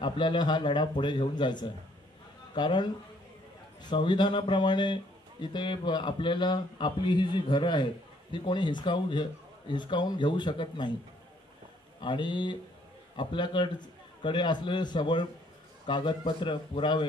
आपल्याला हा लढा पुढे घेऊन जायचा आहे. कारण संविधानाप्रमाणे इथे आपल्याला आपली ही जी घरं आहेत ती कोणी हिसकावून घेऊ शकत नाही. आणि आपल्याकडे असलेले सबळ कागदपत्र, पुरावे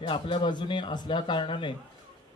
हे आपल्या बाजूने असल्या कारणाने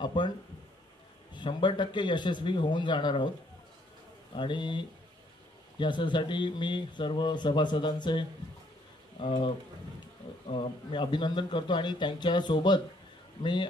आपण 100% यशस्वी होऊन जाणार आहोत. आणि यासाठी मी सर्व सभासदांचे मी अभिनंदन करतो आणि त्यांच्यासोबत मी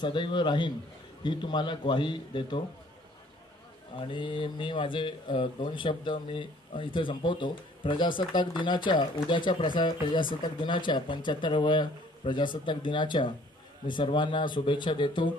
सदैव राहीन ही तुम्हाला ग्वाही देतो. आणि मी माझे 2 शब्द मी इथे संपवतो. उद्याच्या प्रजासत्ताक दिनाच्या 75व्या प्रजासत्ताक दिनाच्या मी सर्वांना शुभेच्छा देतो.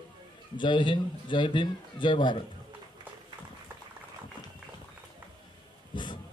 जय हिंद, जय भीम, जय भारत.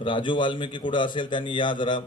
राजू वाल्मिकी कुठे असेल त्यांनी या जरा.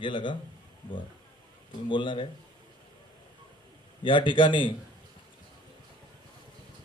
गेलं का? बर, तुम्ही बोलणार आहे. या ठिकाणी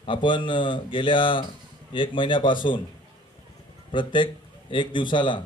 आपण गेल्या 1 महिन्यापासून प्रत्येक 1 दिवसाला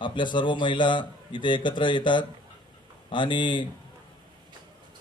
आपल्या सर्व महिला इथे एकत्र येतात आणि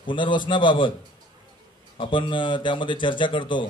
पुनर्वसनाबाबत आपण त्यामध्ये चर्चा करतो.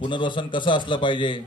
पुनर्वसन कसं असलं पाहिजे,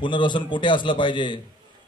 पुनर्वसन कुठे असलं पाहिजे,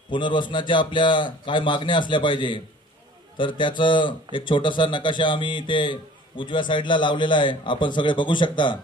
पुनर्वसनाच्या आपल्या काय मागण्या असल्या पाहिजे, तर त्याचं एक छोटासा नकाशा आम्ही इथे उजव्या साईडला लावलेला आहे, आपण सगळे बघू शकता.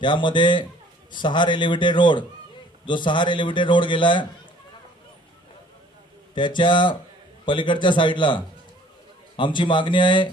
त्यामध्ये 6 एलिव्हेटेड रोड, जो 6 एलिव्हेटेड रोड गेला त्याच्या पलीकडच्या साईडला आमची मागणी आहे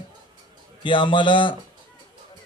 की आम्हाला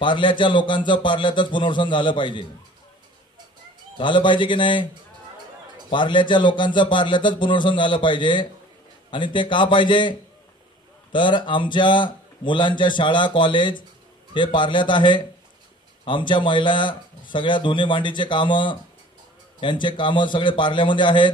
पार्ल्याच्या लोकांचं पार्ल्यातच पुनर्वसन झालं पाहिजे. झालं पाहिजे की नाही? पार्ल्याच्या लोकांचं पार्ल्यातच पुनर्वसन झालं पाहिजे. आणि ते का पाहिजे? तर आमच्या मुलांच्या शाळा कॉलेज हे पार्ल्यात आहे. आमच्या महिला सगळ्या धुणे भांडीचे कामं, यांचे कामं सगळे पार्ल्यामध्ये आहेत.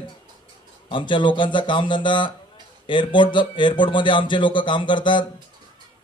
आमच्या लोकांचा कामधंदा एअरपोर्टमध्ये आमचे लोक काम करतात.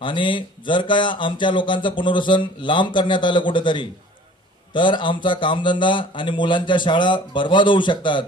आणि जर का आमच्या लोकांचं पुनर्वसन लांब करण्यात आलं कुठेतरी, तर आमचा कामधंदा आणि मुलांच्या शाळा बर्बाद होऊ शकतात.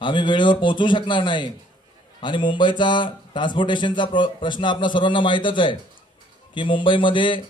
आम्ही वेळेवर पोहोचू शकणार नाही. आणि मुंबईचा ट्रान्सपोर्टेशनचा प्रश्न आपल्या सर्वांना माहीतच आहे की मुंबईमध्ये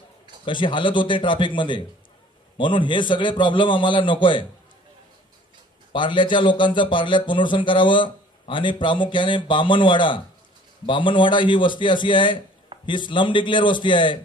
कशी हालत होते ट्रॅफिकमध्ये. म्हणून हे सगळे प्रॉब्लेम आम्हाला नको आहे. पार्ल्याच्या लोकांचं पार्ल्यात पुनर्वसन करावं. आणि प्रामुख्याने बामणवाडा ही वस्ती अशी आहे, ही स्लम डिक्लेअर वस्ती आहे.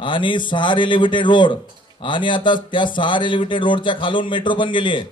आणि 6 एलिव्हेटेड रोड, आणि आता त्या 6 एलिव्हेटेड रोडच्या खालून मेट्रो पण गेली आहे.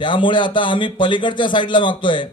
त्यामुळे आता आम्ही पलीकडच्या साईडला मागतोय,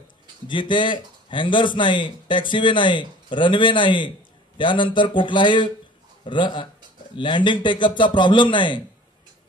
जिथे हँगर्स नाही, टॅक्सीवे नाही, रनवे नाही, त्यानंतर कुठलाही लँडिंग टेकअपचा प्रॉब्लेम नाही.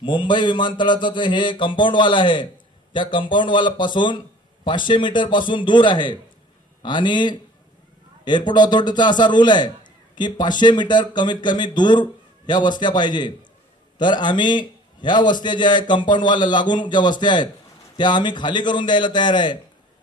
मुंबई विमानतळाचं हे कंपाऊंड वॉल आहे, त्या कंपाऊंड वॉलपासून 500 मीटर पासून दूर आहे. आणि एअरपोर्ट ऑथॉरिटीचा असा रूल आहे की 500 मीटर कमीत कमी दूर ह्या वस्त्या पाहिजे. तर आम्ही ह्या वस्त्या ज्या आहे, कंपाऊंड वॉल लागून ज्या वस्त्या आहेत, त्या आम्ही खाली करून द्यायला तयार आहे.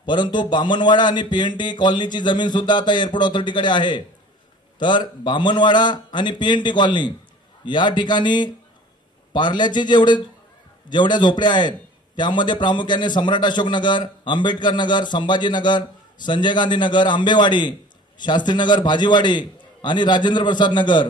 परंतु बामणवाडा आणि PNT कॉलनीची जमीन सुद्धा आता एअरपोर्ट ऑथॉरिटीकडे आहे. तर बामणवाडा आणि PNT कॉलनी या ठिकाणी पार्ल्याचे जेवढ्या झोपड्या आहेत, त्यामध्ये प्रामुख्याने सम्राट अशोक नगर, आंबेडकर नगर, संभाजीनगर, संजय गांधी नगर, आंबेवाडी, शास्त्रीनगर, भाजीवाडी आणि राजेंद्र प्रसाद नगर,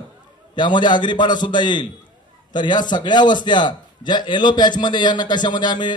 त्यामध्ये आगरीपाडा सुद्धा येईल. तर ह्या सगळ्या वस्त्या ज्या येलो पॅचमध्ये, या नकाशामध्ये आम्ही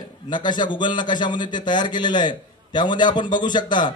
गुगल नकाशामध्ये ते तयार केलेलं आहे, त्यामध्ये आपण बघू शकता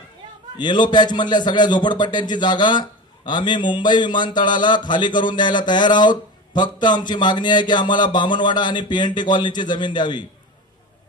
येलो पॅच मधल्या सगळ्या झोपडपट्ट्यांची जागा आम्ही मुंबई विमानतळाला खाली करून द्यायला तयार आहोत. फक्त आमची मागणी आहे की आम्हाला बामणवाडा आणि PNT कॉलनीची जमीन द्यावी.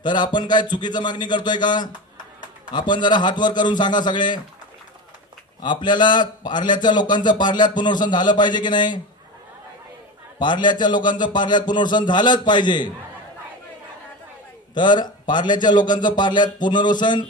तर आपण काय चुकीचं मागणी करतोय का? आपण जरा हात वर करून सांगा सगळे. आपल्याला पार्ल्याच्या लोकांचं पार्ल्यात पुनर्वसन झालं पाहिजे की नाही? पार्ल्याच्या लोकांचं पार्ल्यात पुनर्वसन झालंच पाहिजे. तर पार्ल्याच्या लोकांचं पार्ल्यात पुनर्वसन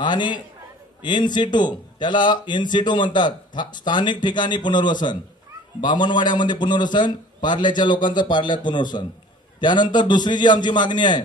आणि इन सिटू, त्याला इन सिटू म्हणतात, स्थानिक ठिकाणी पुनर्वसन. बामणवाड्यामध्ये पुनर्वसन, पार्ल्याच्या लोकांचं पार्ल्यात पुनर्वसन. त्यानंतर दुसरी जी आमची मागणी आहे,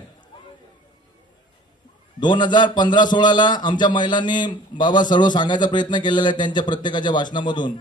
2015-16 आमच्या महिलांनी बाबा सर्व सांगायचा प्रयत्न केलेला आहे त्यांच्या प्रत्येकाच्या भाषणामधून.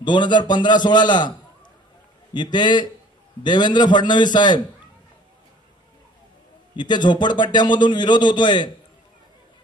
2015-16 इथे देवेंद्र फडणवीस साहेब इथे झोपडपट्ट्यामधून विरोध होतोय,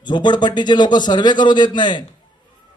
झोपडपट्टीचे लोक सर्वे करू देत नाही.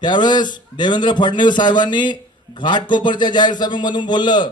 त्यावेळेस देवेंद्र फडणवीस साहेबांनी घाटकोपरच्या जाहीर सभेमधून बोललं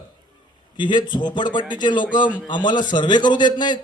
की हे झोपडपट्टीचे लोक आम्हाला सर्वे करू देत नाहीत.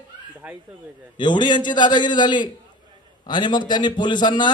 एवढी यांची दादागिरी झाली. आणि मग त्यांनी पोलिसांना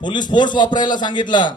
पोलीस फोर्स वापरायला सांगितला.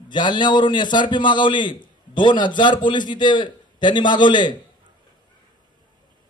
जालन्यावरून SRP मागवली, 2000 पोलीस तिथे त्यांनी मागवले.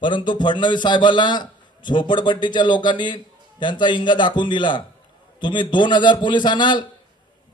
परंतु फडणवीस साहेबांना झोपडपट्टीच्या लोकांनी त्यांचा इंगा दाखवून दिला. तुम्ही 2000 पोलीस आणाल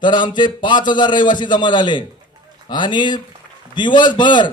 तर आमचे 5000 रहिवासी जमा झाले. आणि दिवसभर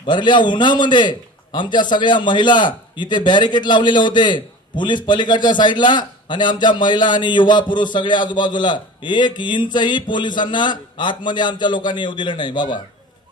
भरल्या उन्हामध्ये आमच्या सगळ्या महिला इथे बॅरिकेड लावलेले होते, पोलीस पलीकडच्या साईडला आणि आमच्या महिला आणि युवा पुरुष सगळे आजूबाजूला. 1 इंचही पोलिसांना आतमध्ये आमच्या लोकांनी येऊ दिलं नाही. बाबा,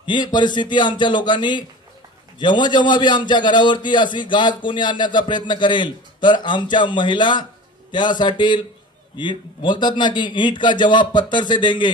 ही परिस्थिती आमच्या लोकांनी जेव्हा जेव्हा भी आमच्या घरावरती अशी गाज कोणी आणण्याचा प्रयत्न करेल तर आमच्या महिला त्यासाठी बोलतात ना की ईट का जवाब पत्थर से देंगे,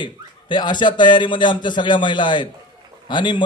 ते अशा तयारीमध्ये आमच्या सगळ्या महिला आहेत. आणि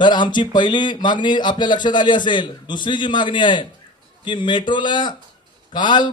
तर आमची पहिली मागणी आपल्या लक्षात आली असेल. दुसरी जी मागणी आहे की मेट्रोला काल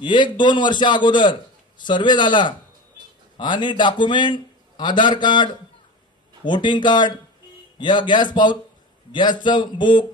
1-2 वर्षा अगोदर सर्वे झाला आणि डॉक्युमेंट आधार कार्ड, वोटिंग कार्ड, या गॅसचं बुक,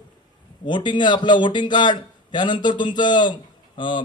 वोटिंग कार्ड, त्यानंतर तुमचं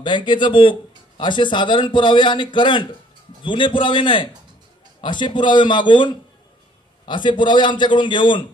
बँकेचं बुक, असे साधारण पुरावे आणि करंट जुने पुरावे नाही असे पुरावे मागून असे पुरावे आमच्याकडून घेऊन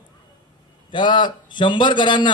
त्या 100 घरांना,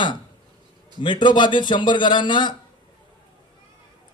मेट्रो बाधित 100 घरांना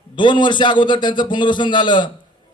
2 वर्ष अगोदर त्यांचं पुनर्वसन झालं.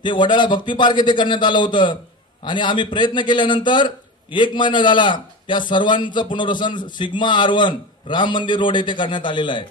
ते वडाळा भक्ती पार्क येथे करण्यात आलं होतं आणि आम्ही प्रयत्न केल्यानंतर 1 महिना झाला त्या सर्वांचं पुनर्वसन सिग्मा R1 राम मंदिर रोड येथे करण्यात आलेलं आहे.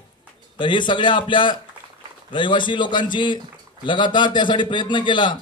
तर हे सगळ्या आपल्या रहिवासी लोकांची लगातार त्यासाठी प्रयत्न केला.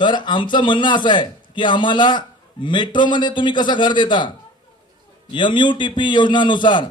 तर आमचं म्हणणं असं आहे की आम्हाला मेट्रोमध्ये तुम्ही कसं घर देता, MUTP योजनानुसार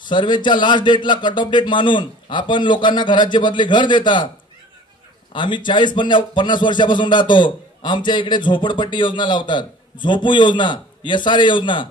सर्वेच्या लास्ट डेटला कट ऑफ डेट मानून आपण लोकांना घराचे बदले घर देता. आम्ही 40-50 वर्षापासून राहतो. आमच्या इकडे झोपडपट्टी योजना लावतात, झोपू योजना, SRA योजना.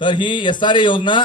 तर ही SRA योजना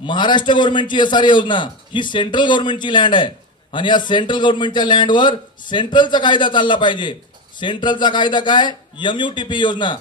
महाराष्ट्र गव्हर्नमेंटची SRA योजना ही सेंट्रल गव्हर्नमेंटची लँड आहे आणि या सेंट्रल गव्हर्नमेंटच्या लँडवर सेंट्रलचा कायदा चालला पाहिजे. सेंट्रलचा कायदा काय? MUTP योजना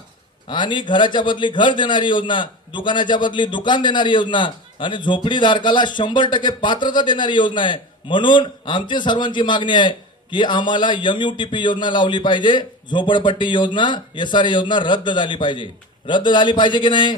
आणि घराच्या बदली घर देणारी योजना, दुकानाच्या बदली दुकान देणारी योजना आणि झोपडी धारकाला 100% पात्रता देणारी योजना आहे. म्हणून आमची सर्वांची मागणी आहे की आम्हाला MUTP योजना लावली पाहिजे. झोपडपट्टी योजना, SRA योजना रद्द झाली पाहिजे. रद्द झाली पाहिजे की नाही?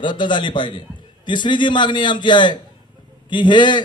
रद्द झाली पाहिजे. तिसरी जी मागणी आमची आहे की हे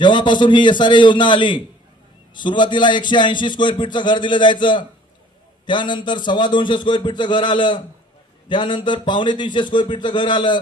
जेव्हापासून ही SRA योजना आली, सुरुवातीला 180 स्क्वेअर फीटचं घर दिलं जायचं, त्यानंतर 250 स्क्वेअर फीटचं घर आलं, त्यानंतर 250 स्क्वेअर फीटचं घर आलं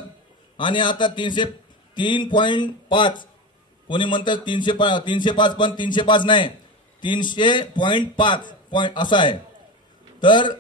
आणि आता 3.5, कोणी म्हणतात 305 पण 305 नाही, 300.5 असं आहे. तर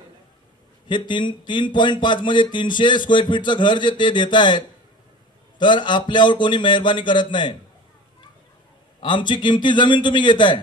हे 3.5 म्हणजे 300 स्क्वेअर फीटचं घर जे ते देत आहेत, तर आपल्यावर कोणी मेहरबानी करत नाही. आमची किमती जमीन तुम्ही घेताय.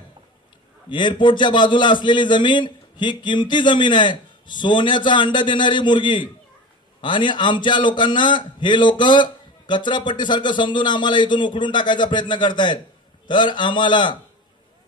एअरपोर्टच्या बाजूला असलेली जमीन ही किमती जमीन आहे, सोन्याचा अंडा देणारी मुर्गी. आणि आमच्या लोकांना हे लोक कचरापट्टीसारखं समजून आम्हाला इथून उखडून टाकायचा प्रयत्न करतायत. तर आम्हाला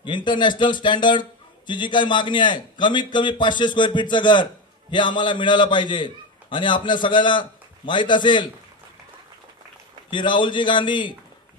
इंटरनॅशनल स्टँडर्डची जी काही मागणी आहे, कमीत कमी 500 स्क्वेअर फीटचं घर हे आम्हाला मिळालं पाहिजे. आणि आपल्या सगळ्याला माहीत असेल की राहुलजी गांधी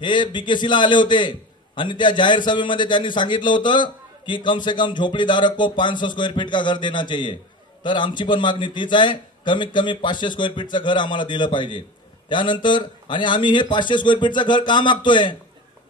हे BKCला आले होते आणि त्या जाहीर सभेमध्ये त्यांनी सांगितलं होतं की कम से कम झोपडीधारक को 500 स्क्वेअर फीट का घर देना चाहिए. तर आमची पण मागणी तीच आहे, कमीत कमी 500 स्क्वेअर फीटचं घर आम्हाला दिलं पाहिजे. त्यानंतर आणि आम्ही हे 500 स्क्वेअर फीटचं घर का मागतोय,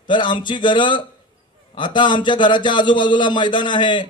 तर आमची घरं आता आमच्या घराच्या आजूबाजूला मैदान आहे,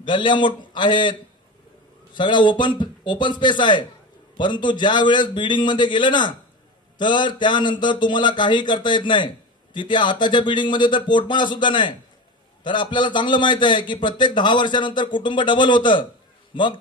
गल्ल्या आहेत, सगळा ओपन स्पेस आहे. परंतु ज्या वेळेस बिल्डिंगमध्ये गेलं ना, तर त्यानंतर तुम्हाला काही करता येत नाही. तिथे आताच्या बिल्डिंगमध्ये तर पोटमाळा सुद्धा नाही. तर आपल्याला चांगलं माहित आहे की प्रत्येक 10 वर्षानंतर कुटुंब डबल होतं. मग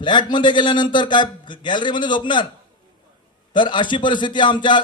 फ्लॅटमध्ये गेल्यानंतर काय गॅलरीमध्ये झोपणार? तर अशी परिस्थिती आमच्या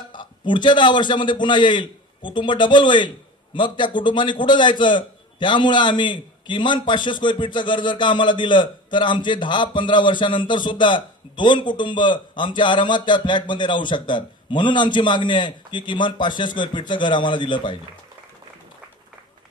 पुढच्या 10 वर्षामध्ये पुन्हा येईल, कुटुंब डबल होईल. मग त्या कुटुंबाने कुठं जायचं? त्यामुळे आम्ही किमान 500 स्क्वेअर फीटचं घर जर का आम्हाला दिलं तर आमचे 10-15 वर्षानंतर सुद्धा 2 कुटुंब आमच्या आरामात त्या फ्लॅटमध्ये राहू शकतात. म्हणून आमची मागणी आहे की किमान 500 स्क्वेअर फीटचं घर आम्हाला दिलं पाहिजे.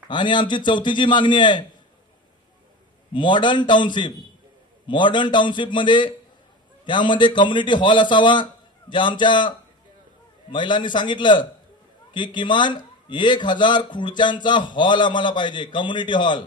आणि आमची चौथी जी मागणी आहे, मॉडर्न टाउनशिप. मॉडर्न टाउनशिपमध्ये त्यामध्ये कम्युनिटी हॉल असावा. ज्या आमच्या महिलांनी सांगितलं की किमान 1000 खुर्च्यांचा हॉल आम्हाला पाहिजे, कम्युनिटी हॉल.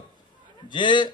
जे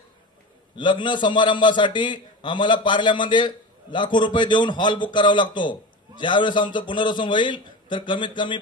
लग्न समारंभासाठी आम्हाला पार्ल्यामध्ये लाखो रुपये देऊन हॉल बुक करावा लागतो. ज्यावेळेस आमचं पुनर्वसन होईल तर कमीत कमी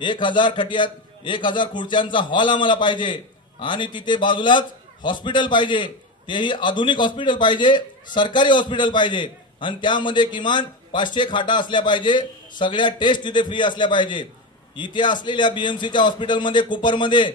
1000 खटियात 1000 खुर्च्यांचा हॉल आम्हाला पाहिजे. आणि तिथे बाजूलाच हॉस्पिटल पाहिजे, तेही आधुनिक हॉस्पिटल पाहिजे, सरकारी हॉस्पिटल पाहिजे. आणि त्यामध्ये किमान 500 खाटा असल्या पाहिजे. सगळ्या टेस्ट तिथे फ्री असल्या पाहिजे. इथे असलेल्या BMCच्या हॉस्पिटलमध्ये कुपरमध्ये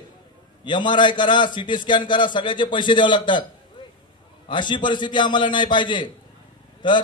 MRI करा, CT स्कॅन करा, सगळ्याचे पैसे द्यावे लागतात. अशी परिस्थिती आम्हाला नाही पाहिजे. तर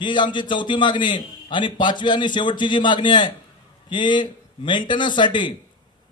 ही आमची चौथी मागणी. आणि 5वी आणि शेवटची जी मागणी आहे की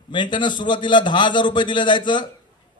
मेंटेनन्स सुरुवातीला 10,000 रुपये दिले जायचं,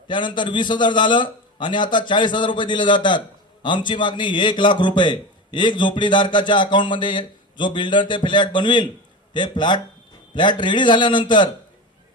त्यानंतर 20,000 झालं आणि आता 40,000 रुपये दिले जातात. आमची मागणी 1 लाख रुपये. एक झोपडीधारकाच्या अकाउंटमध्ये जो बिल्डर ते फ्लॅट बनविल, ते फ्लॅट रेडी झाल्यानंतर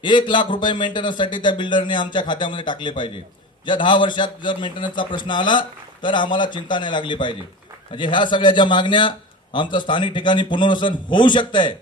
1 लाख रुपये मेंटेनन्ससाठी त्या बिल्डरने आमच्या खात्यामध्ये टाकले पाहिजे. ज्या 10 वर्षात जर मेंटेनन्सचा प्रश्न आला तर आम्हाला चिंता नाही लागली पाहिजे. म्हणजे ह्या सगळ्या ज्या मागण्या, आमचं स्थानिक ठिकाणी पुनर्वसन होऊ शकतंय,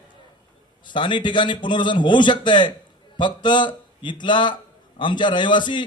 स्थानिक ठिकाणी पुनर्वसन होऊ शकतंय. फक्त इथला आमच्या रहिवासी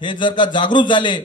हे जर का जागृत झाले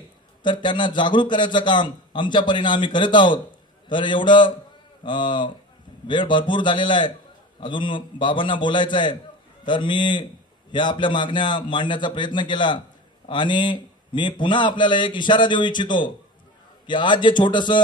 तर त्यांना जागरूक करायचं काम आमच्या परीने आम्ही करत आहोत. तर एवढं वेळ भरपूर झालेला आहे, अजून बाबांना बोलायचं आहे. तर मी ह्या आपल्या मागण्या मांडण्याचा प्रयत्न केला आणि मी पुन्हा आपल्याला एक इशारा देऊ इच्छितो की आज जे छोटंसं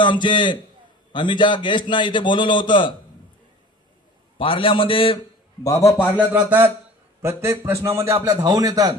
आम्ही ज्या गेस्टना इथे बोलवलं होतं, पार्ल्यामध्ये बाबा पार्ल्यात राहतात, प्रत्येक प्रश्नामध्ये आपल्या धावून येतात.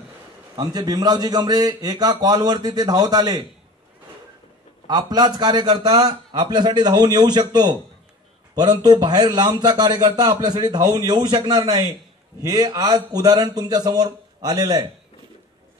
आमचे भीमरावजी गमरे एका कॉलवरती ते धावत आले. आपलाच कार्यकर्ता आपल्यासाठी धावून येऊ शकतो, परंतु बाहेर लांबचा कार्यकर्ता आपल्यासाठी धावून येऊ शकणार नाही. हे आज उदाहरण तुमच्या समोर आलेलं आहे.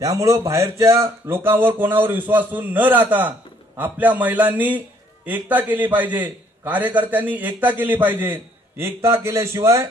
त्यामुळं बाहेरच्या लोकांवर कोणावर विश्वासू न राहता आपल्या महिलांनी एकता केली पाहिजे, कार्यकर्त्यांनी एकता केली पाहिजे. एकता केल्याशिवाय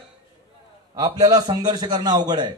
आपल्याला संघर्ष करणं अवघड आहे.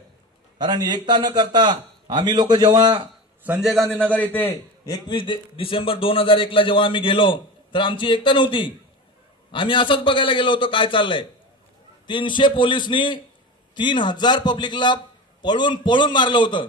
कारण एकता न करता आम्ही लोक जेव्हा संजय गांधी नगर येथे 21 डिसेंबर 2001ला जेव्हा आम्ही गेलो तर आमची एकता नव्हती. आम्ही असंच बघायला गेलो होतो काय चाललंय. 300 पोलिसनी 3000 पब्लिकला पळून पळून मारलं होतं.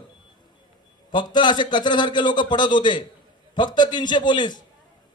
फक्त असे कचऱ्यासारखे लोक पडत होते, फक्त 300 पोलीस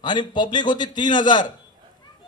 आणि पब्लिक होती 3000.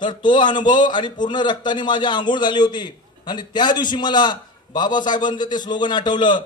तर तो अनुभव आणि पूर्ण रक्ताने माझी आंघोळ झाली होती. आणि त्या दिवशी मला बाबासाहेबांचं ते स्लोगन आठवलं,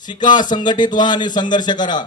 शिका, संघटित व्हा आणि संघर्ष करा.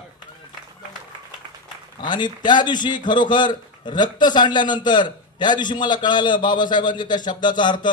आणि त्या दिवशी खरोखर रक्त सांडल्यानंतर त्या दिवशी मला कळालं बाबासाहेबांच्या त्या शब्दाचा अर्थ.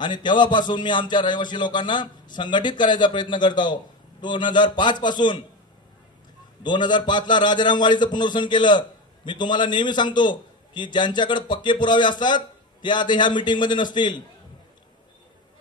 आणि तेव्हापासून मी आमच्या रहिवासी लोकांना संघटित करायचा प्रयत्न करत आहोत. 2005 पासून 2005ला राजारामवाडीचं पुनर्वसन केलं. मी तुम्हाला नेहमी सांगतो की ज्यांच्याकडे पक्के पुरावे असतात ते आता ह्या मीटिंगमध्ये नसतील.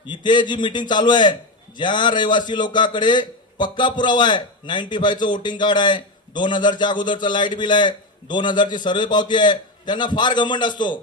इथे जी मीटिंग चालू आहे, ज्या रहिवासी लोकांकडे पक्का पुरावा आहे, 95चं वोटिंग कार्ड आहे, 2000च्या अगोदरचं लाईट बिल आहे, 2000ची सर्वे पावती आहे, त्यांना फार घमंड असतो.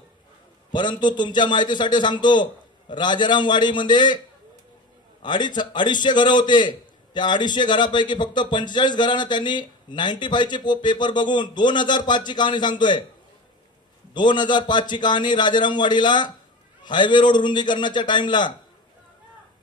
परंतु तुमच्या माहितीसाठी सांगतो, राजारामवाडीमध्ये 250 घरं होते. त्या 250 घरापैकी फक्त 45 घरांना त्यांनी 95चे पेपर बघून 2005ची कहाणी सांगतोय. 2005ची कहाणी. राजारामवाडीला हायवे रोड रुंदीकरणाच्या टाइमला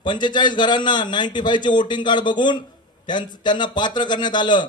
45 घरांना 95चे वोटिंग कार्ड बघून त्यांना पात्र करण्यात आलं.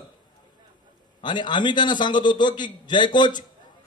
आणि आम्ही त्यांना सांगत होतो की जयकोच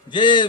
जे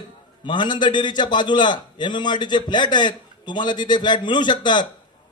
महानंद डेअरीच्या बाजूला MMRDचे फ्लॅट आहेत, तुम्हाला तिथे फ्लॅट मिळू शकतात.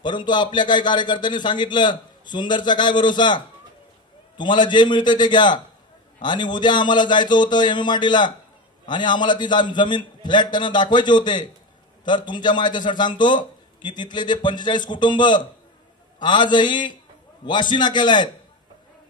परंतु आपल्या काही कार्यकर्त्यांनी सांगितलं सुंदरचा काय भरोसा, तुम्हाला जे मिळते ते घ्या. आणि उद्या आम्हाला जायचं होतं MMRDला आणि आम्हाला ती जमीन फ्लॅट त्यांना दाखवायचे होते. तर तुमच्या माहितीसाठी सांगतो की तिथले ते 45 कुटुंब आजही वाशी नाक्याला आहेत.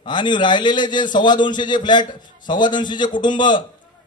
आणि राहिलेले जे 250 जे फ्लॅट, 250 जे कुटुंब,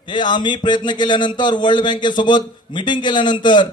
ते आम्ही प्रयत्न केल्यानंतर वर्ल्ड बँकेसोबत मीटिंग केल्यानंतर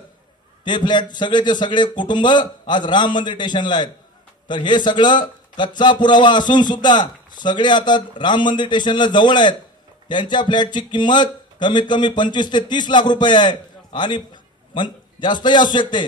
ते फ्लॅट सगळेचे सगळे कुटुंब आज राम मंदिर स्टेशनला आहेत. तर हे सगळं कच्चा पुरावा असून सुद्धा सगळे आता राम मंदिर स्टेशनला जवळ आहेत. त्यांच्या फ्लॅटची किंमत कमीत कमी 25 ते 30 लाख रुपये आहे आणि जास्तही असू शकते.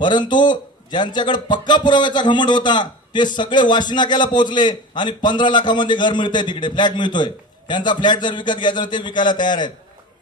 परंतु ज्यांच्याकडे पक्का पुराव्याचा घमंड होता ते सगळे वाशी नाक्याला पोहोचले आणि 15 लाखामध्ये घर मिळतंय, तिकडे फ्लॅट मिळतोय. त्यांचा फ्लॅट जर विकत घ्यायचा तर ते विकायला तयार आहेत.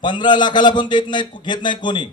15 लाखाला पण देत नाहीत, घेत नाहीत कोणी.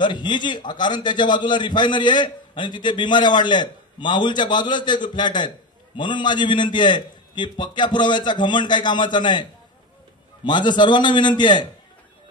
तर ही जी, कारण त्याच्या बाजूला रिफायनरी आहे आणि तिथे बिमाऱ्या वाढल्या आहेत, माहुलच्या बाजूलाच ते फ्लॅट आहेत. म्हणून माझी विनंती आहे की पक्क्या पुराव्याचा घमंड काही कामाचा नाही. माझं सर्वांना विनंती आहे,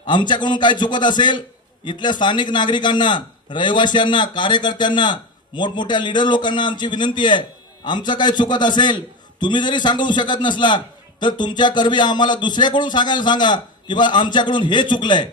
आमच्याकडून काय चुकत असेल, इथल्या स्थानिक नागरिकांना, रहिवाशांना, कार्यकर्त्यांना, मोठमोठ्या लीडर लोकांना आमची विनंती आहे, आमचं काय चुकत असेल, तुम्ही जरी सांगू शकत नसला तर तुमच्या करवी आम्हाला दुसऱ्याकडून सांगायला सांगा की बा आमच्याकडून हे चुकलंय,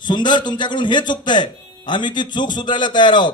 सुंदर तुमच्याकडून हे चुकतंय. आम्ही ती चूक सुधारायला तयार आहोत.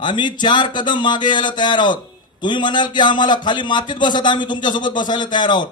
आम्ही 4 कदम मागे यायला तयार आहोत. तुम्ही म्हणाल की आम्हाला खाली मातीत बसत, आम्ही तुमच्यासोबत बसायला तयार आहोत.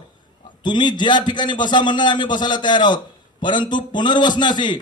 तुम्ही ज्या ठिकाणी बसा म्हणणार आम्ही बसायला तयार आहोत. परंतु पुनर्वसनाशी,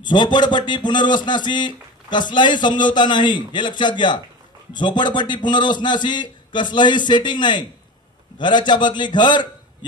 झोपडपट्टी पुनर्वसनाशी कसलाही समझोता नाही, हे लक्षात घ्या. झोपडपट्टी पुनर्वसनाशी कसलाही सेटिंग नाही. घराच्या बदली घर,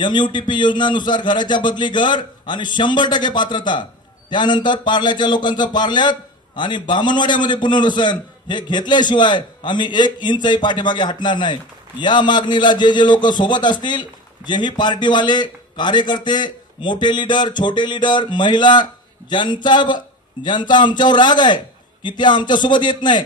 MUTP योजनानुसार घराच्या बदली घर आणि 100% पात्रता. त्यानंतर पार्ल्याच्या लोकांचं पार्ल्यात आणि बामणवाड्यामध्ये पुनर्वसन हे घेतल्याशिवाय आम्ही 1 इंचही पाठीमागे हटणार नाही. या मागणीला जे जे लोक सोबत असतील, जेही पार्टीवाले, कार्यकर्ते, मोठे लीडर, छोटे लीडर, महिला, ज्यांचा आमच्यावर राग आहे की ते आमच्यासोबत येत नाही,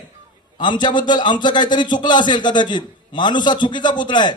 आमच्याबद्दल आमचं काहीतरी चुकलं असेल, कदाचित माणूस हा चुकीचा पुतळा आहे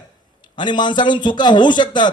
आणि माणसाकडून चुका होऊ शकतात.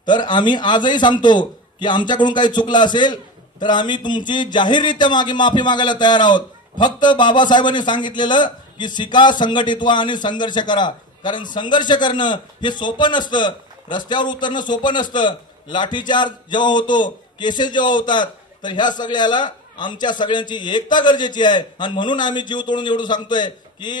तर आम्ही आजही सांगतो की आमच्याकडून काही चुकलं असेल तर आम्ही तुमची जाहीररित्या माफी मागायला तयार आहोत. फक्त बाबासाहेबांनी सांगितलेलं की शिका, संघटित व्हा आणि संघर्ष करा. कारण संघर्ष करणं हे सोपं नसतं, रस्त्यावर उतरणं सोपं नसतं. लाठीचार्ज जेव्हा होतो, केसेस जेव्हा होतात, तर ह्या सगळ्याला आमच्या सगळ्यांची एकता गरजेची आहे. आणि म्हणून आम्ही जीव तोडून एवढं सांगतोय की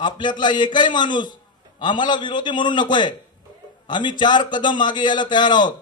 आपल्यातला एकही माणूस आम्हाला विरोधी म्हणून नकोय. आम्ही 4 कदम मागे यायला तयार आहोत.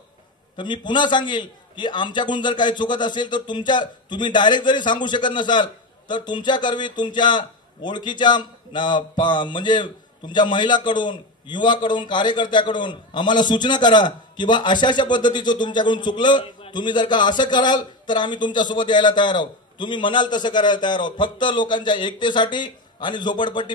तर मी पुन्हा सांगेल की आमच्याकडून जर काही चुकत असेल तर तुम्ही डायरेक्ट जरी सांगू शकत नसाल तर तुमच्या करवी, तुमच्या ओळखीच्या म्हणजे तुमच्या महिलाकडून, युवाकडून, कार्यकर्त्याकडून आम्हाला सूचना करा की बा अशा पद्धतीचं तुमच्याकडून चुकलं, तुम्ही जर का असं कराल तर आम्ही तुमच्यासोबत यायला तयार आहोत. तुम्ही म्हणाल तसं करायला तयार आहोत, फक्त लोकांच्या एकतेसाठी आणि झोपडपट्टी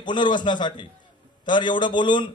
पुनर्वसनासाठी. तर एवढं बोलून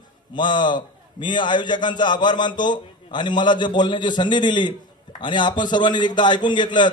मी आयोजकांचा आभार मानतो आणि मला जे बोलण्याची संधी दिली आणि आपण सर्वांनी एकदा ऐकून घेतलं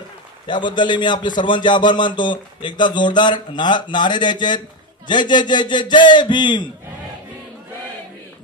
त्याबद्दल मी आपले सर्वांचे आभार मानतो. एकदा जोरदार नारे द्यायचे आहेत. जय जय जय जय जय भीम,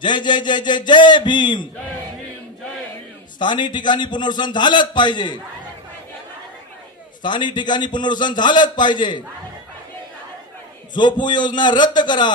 जय जय जय जय जय भीम. स्थानिक ठिकाणी पुनर्वसन झालंच पाहिजे, स्थानिक ठिकाणी पुनर्वसन झालंच पाहिजे. झोपू योजना रद्द करा,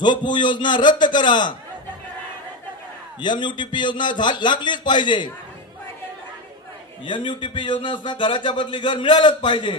झोपू योजना रद्द करा. MUTP योजना लागलीच पाहिजे. MUTP योजना असणार, घराच्या बदली घर मिळालंच पाहिजे.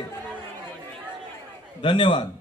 धन्यवाद.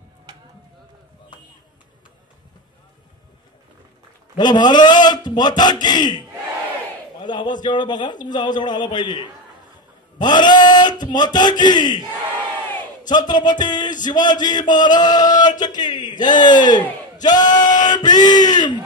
मला भारत माता की. माझा आवाज केवढा बघा, तुमचा आवाज एवढा आला पाहिजे. भारत माता की. छत्रपती शिवाजी महाराज की जय. जय भीम,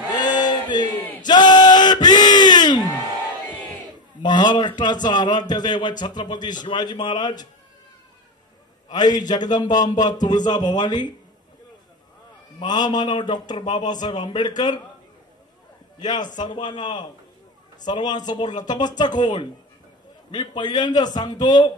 जय भीम. महाराष्ट्राचा आराध्य दैवत छत्रपती शिवाजी महाराज, आई जगदंबा अंबा तुळजा भवानी, महामानव डॉक्टर बाबासाहेब आंबेडकर या सर्वांसमोर नतमस्तक होऊन मी पहिल्यांदा सांगतो,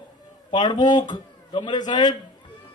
पाणमुख गमरे साहेब,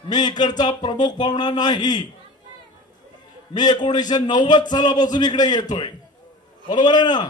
मी इकडचा प्रमुख पाहुणा नाही. मी 1990 सालापासून इकडे येतोय, बरोबर आहे ना.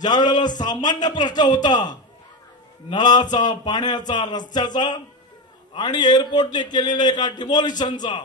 ज्या वेळेला सामान्य प्रश्न होता नळाचा, पाण्याचा, रस्त्याचा आणि एअरपोर्टने केलेल्या एका डिमॉलिशनचा,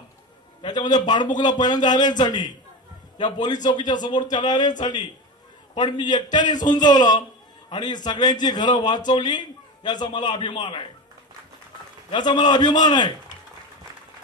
त्याच्यामध्ये पाणमुखला पहिल्यांदा अरेस्ट झाली, या पोलीस चौकीच्या समोर त्याला अरेस्ट झाली. पण मी एकट्याने झुंजवलं आणि सगळ्यांची घरं वाचवली. याचा मला अभिमान आहे, याचा मला अभिमान आहे.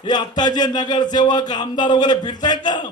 हे आता जे नगरसेवक, आमदार वगैरे फिरतायत ना,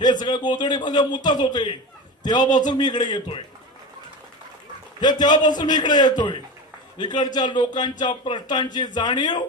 हे सगळे गोधडीमध्ये मुतत होते तेव्हापासून मी इकडे येतोय. तेव्हापासून मी इकडे येतोय. इकडच्या लोकांच्या प्रश्नांची जाणीव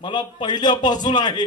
मला पहिल्यापासून आहे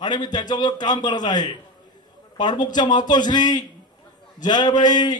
आणि मी त्याच्याबरोबर काम करत आहे. पाणमुखच्या मातोश्री, जयबाई,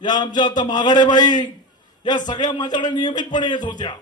या आमच्या आता माघाडेबाई, या सगळ्या माझ्याकडे नियमितपणे येत होत्या.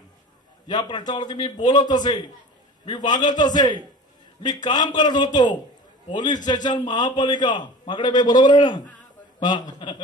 या प्रश्नावरती मी बोलत असे, मी वागत असे, मी काम करत होतो. पोलीस स्टेशन, महापालिका, माघाडेबाई बरोबर आहे ना.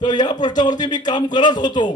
तर या प्रश्नावरती मी काम करत होतो.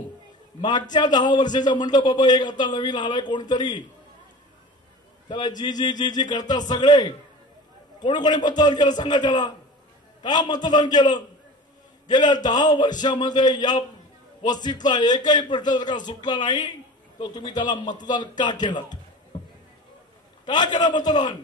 मागच्या 10 वर्षाचा म्हणलं बाबा, एक आता नवीन आलाय कोणतरी, त्याला जी जी जी जी करतात सगळे. कोणी कोणी मतदान केलं सांगा त्याला, का मतदान केलं? गेल्या 10 वर्षामध्ये या वस्तीतला एकही प्रश्न जर का सुटला नाही तर तुम्ही त्याला मतदान का केलं? का केलं मतदान?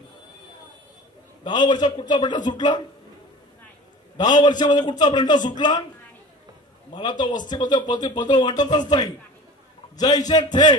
10 वर्षात कुठचा प्रश्न सुटला? 10 वर्षामध्ये कुठचा प्रश्न सुटला? मला तर वस्तीमध्ये बदल वाटतच नाही. जैसे थे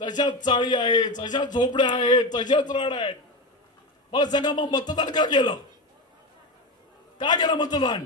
तशाच चाळी आहेत, तशाच झोपड्या आहेत, तशाच राड आहेत. मला सांगा, मग मतदान का केलं? का केलं मतदान?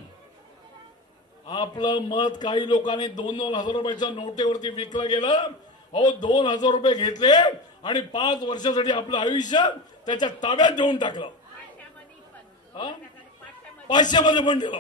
आपलं मत काही लोकांनी 2-2 हजार रुपयाच्या नोटेवरती विकलं गेलं. अहो, 2,000 रुपये घेतले आणि 5 वर्षासाठी आपलं आयुष्य त्याच्या ताब्यात देऊन टाकलं. 500 मध्ये पण दिलं.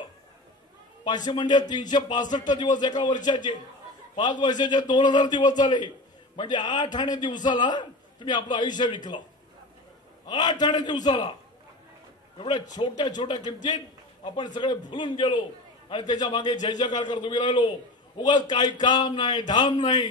500 म्हणजे 365 दिवस एका वर्षाचे, 5 वर्षाचे 2,000 दिवस झाले, म्हणजे 8 आणे दिवसाला तुम्ही आपलं आयुष्य विकलं. 8 आणे दिवसाला. एवढ्या छोट्या छोट्या किमतीत आपण सगळे भुलून गेलो आणि त्याच्या मागे जय जयकार करत उभी राहिलो. उगाच काही काम नाही, धाम नाही,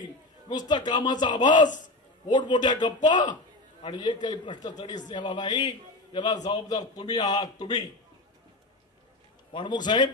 नुसता कामाचा आभास, मोठमोठ्या गप्पा आणि एक काही प्रश्न तडीच नेला नाही. याला जबाबदार तुम्ही आहात. तुम्ही पाणमुख साहेब,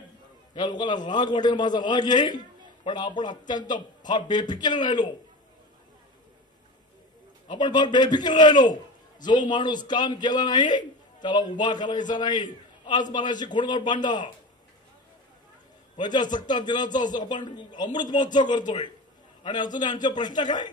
या लोकांना राग वाटेल, माझा राग येईल, पण आपण अत्यंत फार बेफिकीर राहिलो. आपण फार बेफिकीर राहिलो. जो माणूस काम केला नाही त्याला उभा करायचा नाही. आज मनाची खोडगाव बांधा. प्रजासत्ताक दिनाचा आपण अमृत महोत्सव करतोय आणि अजून आमचे प्रश्न काय?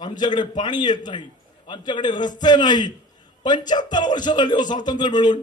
आमच्याकडे पाणी येत नाही, आमच्याकडे रस्ते नाहीत. 75 वर्ष झाली हो स्वातंत्र्य मिळून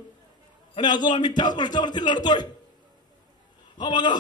आणि अजून आम्ही त्याच प्रश्नावरती लढतोय. हा बघा,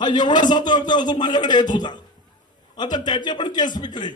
हा एवढा स्वातंत्र्य अजून माझ्याकडे येत होता. आता त्याचे पण केस विकले,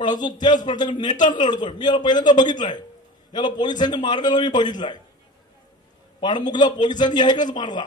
पण अजून त्याच प्रश्नाकडे नेटाने लढतोय. मी याला पहिल्यांदा बघितलाय. याला पोलिसांनी मारलेला मी बघितलाय. पाणमुखला पोलिसांनी यायकच मारला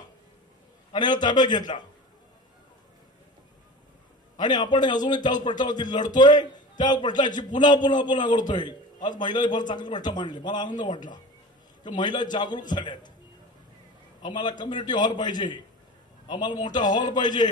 आणि याला ताब्यात घेतला. आणि आपण अजूनही त्याच प्रश्नावरती लढतोय, त्याच प्रश्नाची पुन्हा पुन्हा पुन्हा करतोय. आज महिलांनी फार चांगले प्रश्न मांडले. मला आनंद वाटला की महिला जागरूक झाल्यात. आम्हाला कम्युनिटी हॉल पाहिजे, आम्हाला मोठा हॉल पाहिजे.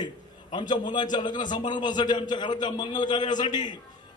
आमच्या मुलांच्या लग्न समारंभासाठी, आमच्या घरातल्या मंगल कार्यासाठी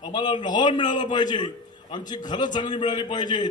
आम्हाला हॉल मिळाला पाहिजे. आमची घरं चांगली मिळाली पाहिजेत.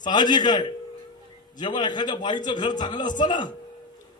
साहजिक आहे, जेव्हा एखाद्या बाईचं घर चांगलं असतं ना,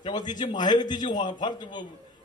तेव्हा तिची माहेरी तिची फार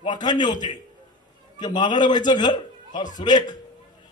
वाखाणणी होते की मागाड्या बाईचं घर फार सुरेख.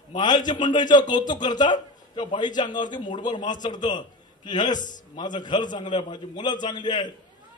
माहेरची मंडळी जेव्हा कौतुक करतात तेव्हा बाईच्या अंगावरती मूठभर मास चढतं की येस, माझं घर चांगलं आहे, माझी मुलं चांगली आहेत,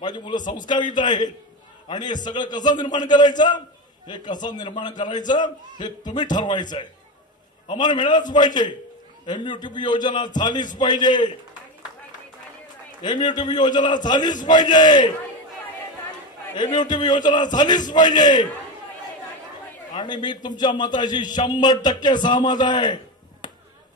माझी मुलं संस्कारित आहेत. आणि हे सगळं कसं निर्माण करायचं, हे कसं निर्माण करायचं हे तुम्ही ठरवायचं आहे. आम्हाला मिळालंच पाहिजे. MUTP योजना झालीच पाहिजे. MUTP योजना झालीच पाहिजे. MUTP योजना झालीच पाहिजे. आणि मी तुमच्या मताशी 100% सहमत आहे.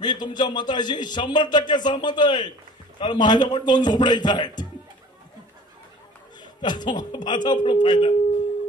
मी तुमच्या मताशी 100% सहमत आहे. कारण माझ्या पण 2 झोपड्या इथं आहेत. माझा पण फायदा.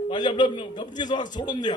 माझ्या आपलं गमतीचा भाग सोडून द्या.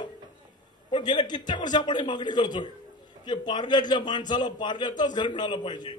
पण गेल्या कित्येक वर्ष आपण ही मागणी करतोय की पारड्यातल्या माणसाला पारड्यातच घर मिळालं पाहिजे.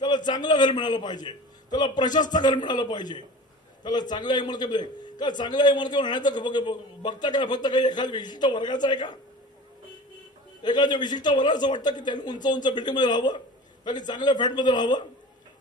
त्याला चांगलं घर मिळालं पाहिजे. त्याला प्रशस्त घर मिळालं पाहिजे. त्याला चांगल्या इमारतीमध्ये का चांगल्या इमारतीवर राहण्याचं बघता काय फक्त काही एखाद्या विशिष्ट वर्गाचं आहे का? एखाद्या विशिष्ट वर्गाचं वाटतं की त्यांनी उंच उंच बिल्डिंगमध्ये राहावं, त्यांनी चांगल्या फ्लॅटमध्ये राहावं.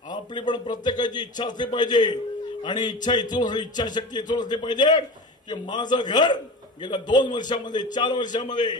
आपली पण प्रत्येकाची इच्छा असली पाहिजे. आणि इच्छा इथून, इच्छाशक्ती इथून असली पाहिजे की माझं घर गेल्या 2 वर्षामध्ये 4 वर्षामध्ये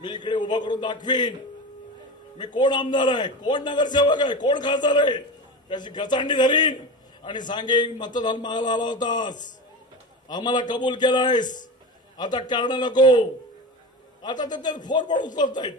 मी इकडे उभा करून दाखवीन. मी कोण आमदार आहे, कोण नगरसेवक आहे, कोण खासदार आहे, त्याची गचांडी धरीन आणि सांगेन मतदान मागायला आला होतास, आम्हाला कबूल केलायस, आता कारण नको. आता तर फोन पण उचलत नाहीत.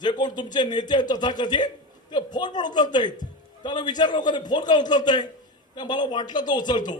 जे कोण तुमचे नेते आहेत तथाकथित ते फोन पण उचलत नाहीत. त्याला विचारलं कधी फोन का उचलत नाही? मला वाटलं तो उचलतो.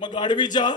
मग गाडवीच्या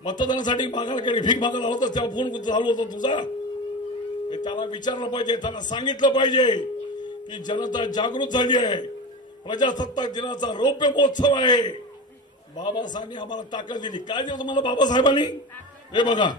मतदानासाठी मागायला भीक मागायला आला होता तेव्हा फोन चालू होता तुझा? हे त्याला विचारलं पाहिजे. त्याला सांगितलं पाहिजे की जनता जागृत झाली आहे. प्रजासत्ताक दिनाचा रौप्य महोत्सव आहे. बाबासाहेबांनी आम्हाला ताकद दिली. काय दिलं तुम्हाला बाबासाहेबांनी? हे बघा,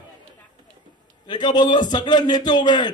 एका बाजूला सगळे नेते उभे आहेत,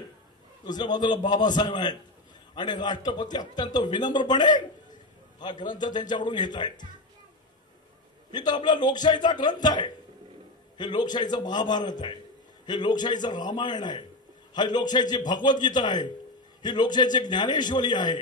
दुसऱ्या बाजूला बाबासाहेब आहेत आणि राष्ट्रपती अत्यंत विनम्रपणे हा ग्रंथ त्यांच्याकडून घेत आहेत. ही तर आपल्या लोकशाहीचा ग्रंथ आहे. हे लोकशाहीचं महाभारत आहे. हे लोकशाहीचं रामायण आहे. हा लोकशाहीची भगवद्गीता आहे. ही लोकशाहीची ज्ञानेश्वरी आहे.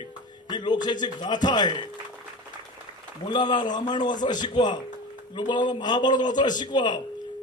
ही लोकशाहीची गाथा आहे. मुलाला रामायण वाचायला शिकवा, मुलाला महाभारत वाचायला शिकवा,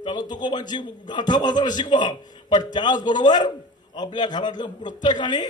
त्याला तुकोबांची गाथा वाचायला शिकवा. पण त्याचबरोबर आपल्या घरातल्या प्रत्येकाने,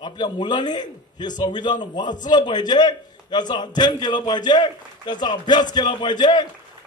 आपल्या मुलांनी हे संविधान वाचलं पाहिजे, त्याचं अध्ययन केलं पाहिजे, त्याचा अभ्यास केला पाहिजे.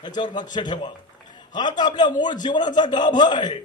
याच्यावर लक्ष ठेवा. हा तर आपल्या मूळ जीवनाचा गाभा आहे.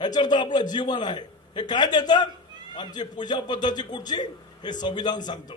ह्याच्यावर तर आपलं जीवन आहे. हे काय देतं? आमची पूजा पद्धती कुठची हे संविधान सांगतं.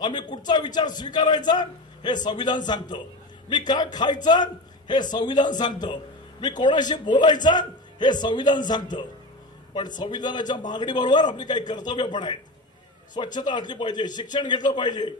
आम्ही कुठचा विचार स्वीकारायचा हे संविधान सांगतं. मी काय खायचं हे संविधान सांगतं. मी कोणाशी बोलायचं हे संविधान सांगतं. पण संविधानाच्या मागणीबरोबर आपली काही कर्तव्य पण आहेत. स्वच्छता असली पाहिजे, शिक्षण घेतलं पाहिजे.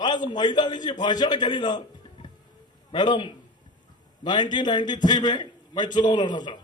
आज महिलांनी जी भाषण केली ना मैडम, 1993 में मैं चुनाव लड़ा था.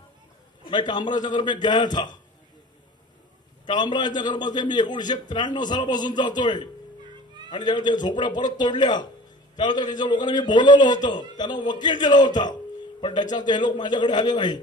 मैं कामराज नगर में गया था. कामराज नगर मध्ये मी 1993 सालापासून जातोय आणि जेव्हा त्या झोपड्या परत तोडल्या त्यावेळेला त्याच्या लोकांना मी बोलवलं होतं, त्यांना वकील दिला होता, पण त्याच्यात हे लोक माझ्याकडे आले नाहीत.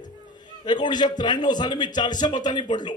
1993 साली मी 400 मतांनी पडलो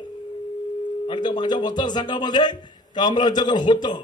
आणि त्या माझ्या मतदारसंघामध्ये कामराज नगर होतं.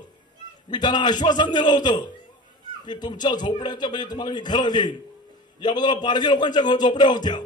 मी त्यांना आश्वासन दिलं होतं की तुमच्या झोपड्याच्या म्हणजे तुम्हाला मी घरं देईन. या बाजूला पारधी लोकांच्या झोपड्या होत्या,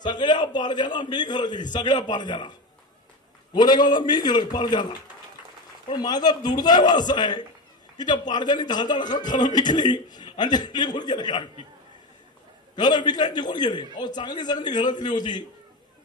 सगळ्या पारध्यांना मी घरं दिली, सगळ्या पारध्यांना. गोरेगावला मी गेलो पारध्यांना. पण माझं दुर्दैव असं आहे की त्या पारध्यांनी 10-10 लाखात घरं विकली आणि ते निघून गेले. गावी घरं विकली आणि निघून गेले. अहो चांगली चांगली घरं दिली होती,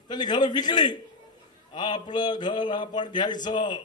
त्यांनी घरं विकली. आपलं घर आपण घ्यायचं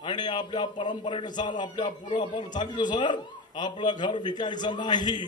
आणि आपल्या परंपरेनुसार, आपल्या पूर्व चालीनुसार आपलं घर विकायचं नाही.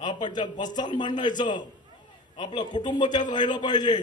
आपण त्यात बस्तान मांडायचं. आपलं कुटुंब त्यात राहिलं पाहिजे,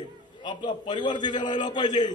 आपला परिवार तिथे राहिला पाहिजे.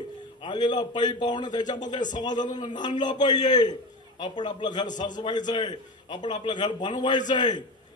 आलेला पै पाहुणं त्याच्यामध्ये समाधानानं नांदला पाहिजे. आपण आपलं घर सजवायचंय, आपण आपलं घर बनवायचंय,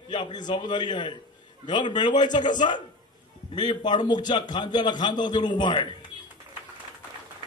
ही आपली जबाबदारी आहे. घर मिळवायचं कसं? मी पाडमुखच्या खांद्याला खांदा देऊन उभा आहे.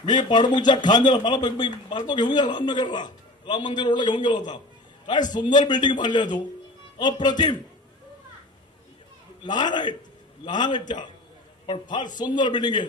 मी पाडमुखच्या खांद्याला मला तो घेऊन गेला रामनगरला, राम मंदिर रोडला घेऊन गेला होता. काय सुंदर बिल्डिंग बांधली आहे, तो अप्रतिम. लहान आहेत त्या, पण फार सुंदर बिल्डिंग आहे.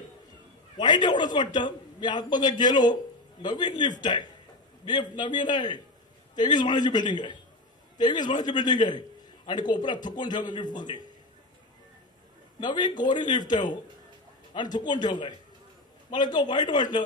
वाईट एवढंच वाटतं, मी आतमध्ये गेलो, नवीन लिफ्ट आहे, लिफ्ट नवीन आहे, 23 माळ्याची बिल्डिंग आहे, 23 माळ्याची बिल्डिंग आहे आणि कोपऱ्यात थुकून ठेवलं लिफ्टमध्ये. नवीन कोरी लिफ्ट आहे हो आणि थुकून ठेवलंय. मला इतकं वाईट वाटलं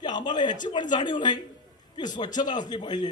की आम्हाला याची पण जाणीव नाही की स्वच्छता असली पाहिजे.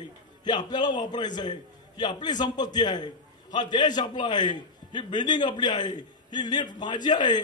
हे आपल्याला वापरायचं आहे, ही आपली संपत्ती आहे, हा देश आपला आहे, ही बिल्डिंग आपली आहे, ही लिफ्ट माझी आहे.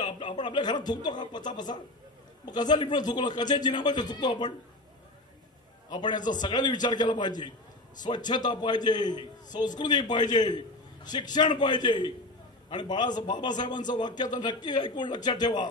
आपण आपल्या घरात थुकतो का पचा? मग कसा लिफ्ट थुकलो, कशा जिन्यामध्ये थुकतो आपण याचा सगळ्यांनी विचार केला पाहिजे. स्वच्छता पाहिजे, संस्कृती पाहिजे, शिक्षण पाहिजे. आणि बाबासाहेबांचं वाक्य तर नक्की ऐकून लक्षात ठेवा,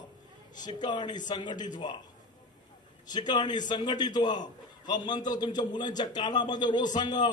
शिका आणि संघटित व्हा. शिका आणि संघटित व्हा हा मंत्र तुमच्या मुलांच्या कानामध्ये रोज सांगा.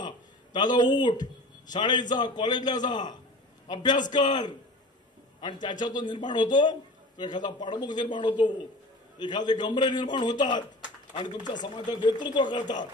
दादा उठ, शाळेत जा, कॉलेजला जा, अभ्यास कर. आणि त्याच्यातून निर्माण होतो तो एखादा पाडमुख निर्माण होतो, एखादे गमरे निर्माण होतात आणि तुमच्या समाजाचं नेतृत्व करतात.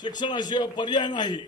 शिक्षणाशिवाय पर्याय नाही,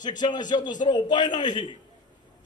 शिक्षणाशिवाय दुसरा उपाय नाही.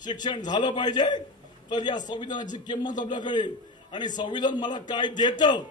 शिक्षण झालं पाहिजे तर या संविधानाची किंमत आपल्याकडे, आणि संविधान मला काय देतं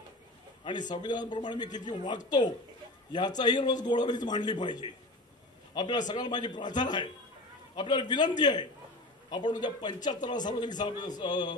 आणि संविधानाप्रमाणे मी किती वागतो याचाही रोज गोळावरीत मांडली पाहिजे. आपल्याला सगळ्यांना माझी प्रार्थना आहे, आपल्याला विनंती आहे. आपण उद्या 75वा सार्वजनिक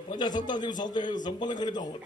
प्रजासत्ताक दिन संपन्न करीत आहोत.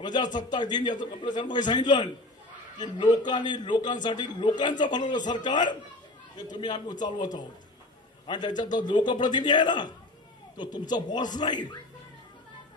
प्रजासत्ताक दिन याचं आपल्याला सांगितलं की लोकांसाठी लोकांचं बनवलं सरकार हे आम्ही चालवत आहोत. आणि त्याच्यात तो लोकप्रतिनिधी आहे ना, तो तुमचा बॉस नाही,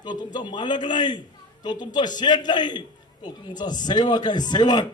तो तुमचा मालक नाही, तो तुमचा शेठ नाही, तो तुमचा सेवक आहे. सेवक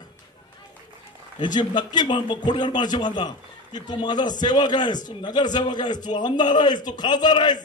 याची नक्की खोडगड माणसे बांधा की तू माझा सेवक आहेस, तू नगरसेवक आहेस, तू आमदार आहेस, तू खासदार आहेस,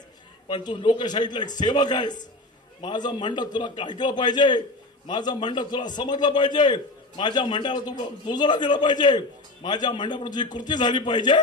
पण तू लोकशाहीतला एक सेवक आहेस. माझं म्हणणं तुला ऐकलं पाहिजे, माझं म्हणणं तुला समजलं पाहिजे, माझ्या म्हणण्याला तू दुजोरा दिला पाहिजे, माझ्या म्हणण्याप्रमाणे तुझी कृती झाली पाहिजे.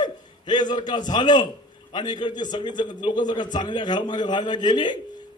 हे जर का झालं आणि इकडची सगळी लोक जर का चांगल्या घरामध्ये राहायला गेली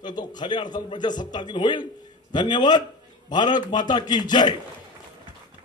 तर तो खऱ्या अर्थाने प्रजासत्ताक दिन होईल. धन्यवाद. भारत माता की जय.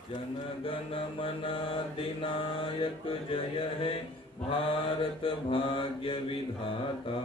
जनगण मन अधिनायक जय हे भारत भाग्य विधाता.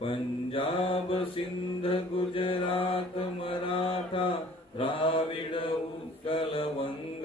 पंजाब सिंध गुजरात मराठा द्राविड उत्कल वंग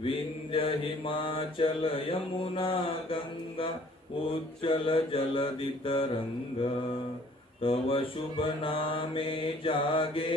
विंध्य हिमाचल यमुना गंगा उच्चल जलधि तरंग. तव शुभ नामे जागे,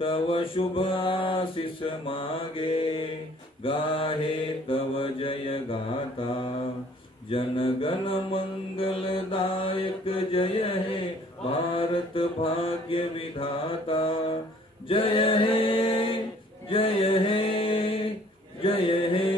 तव शुभ आशीष मागे, गाहे तव जय गाथा. जनगण मंगलदायक जय हे भारत भाग्य विधाता. जय हे जय हे जय हे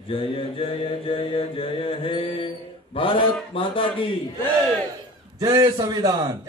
जय जय जय जय हे. भारत माता की जय. जय संविधान.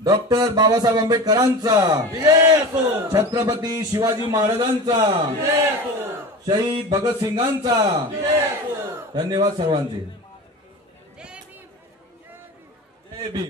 डॉक्टर बाबासाहेब आंबेडकरांचा, छत्रपती शिवाजी महाराजांचा, शहीद भगतसिंगांचा. धन्यवाद सर्वांचे. जय भीम.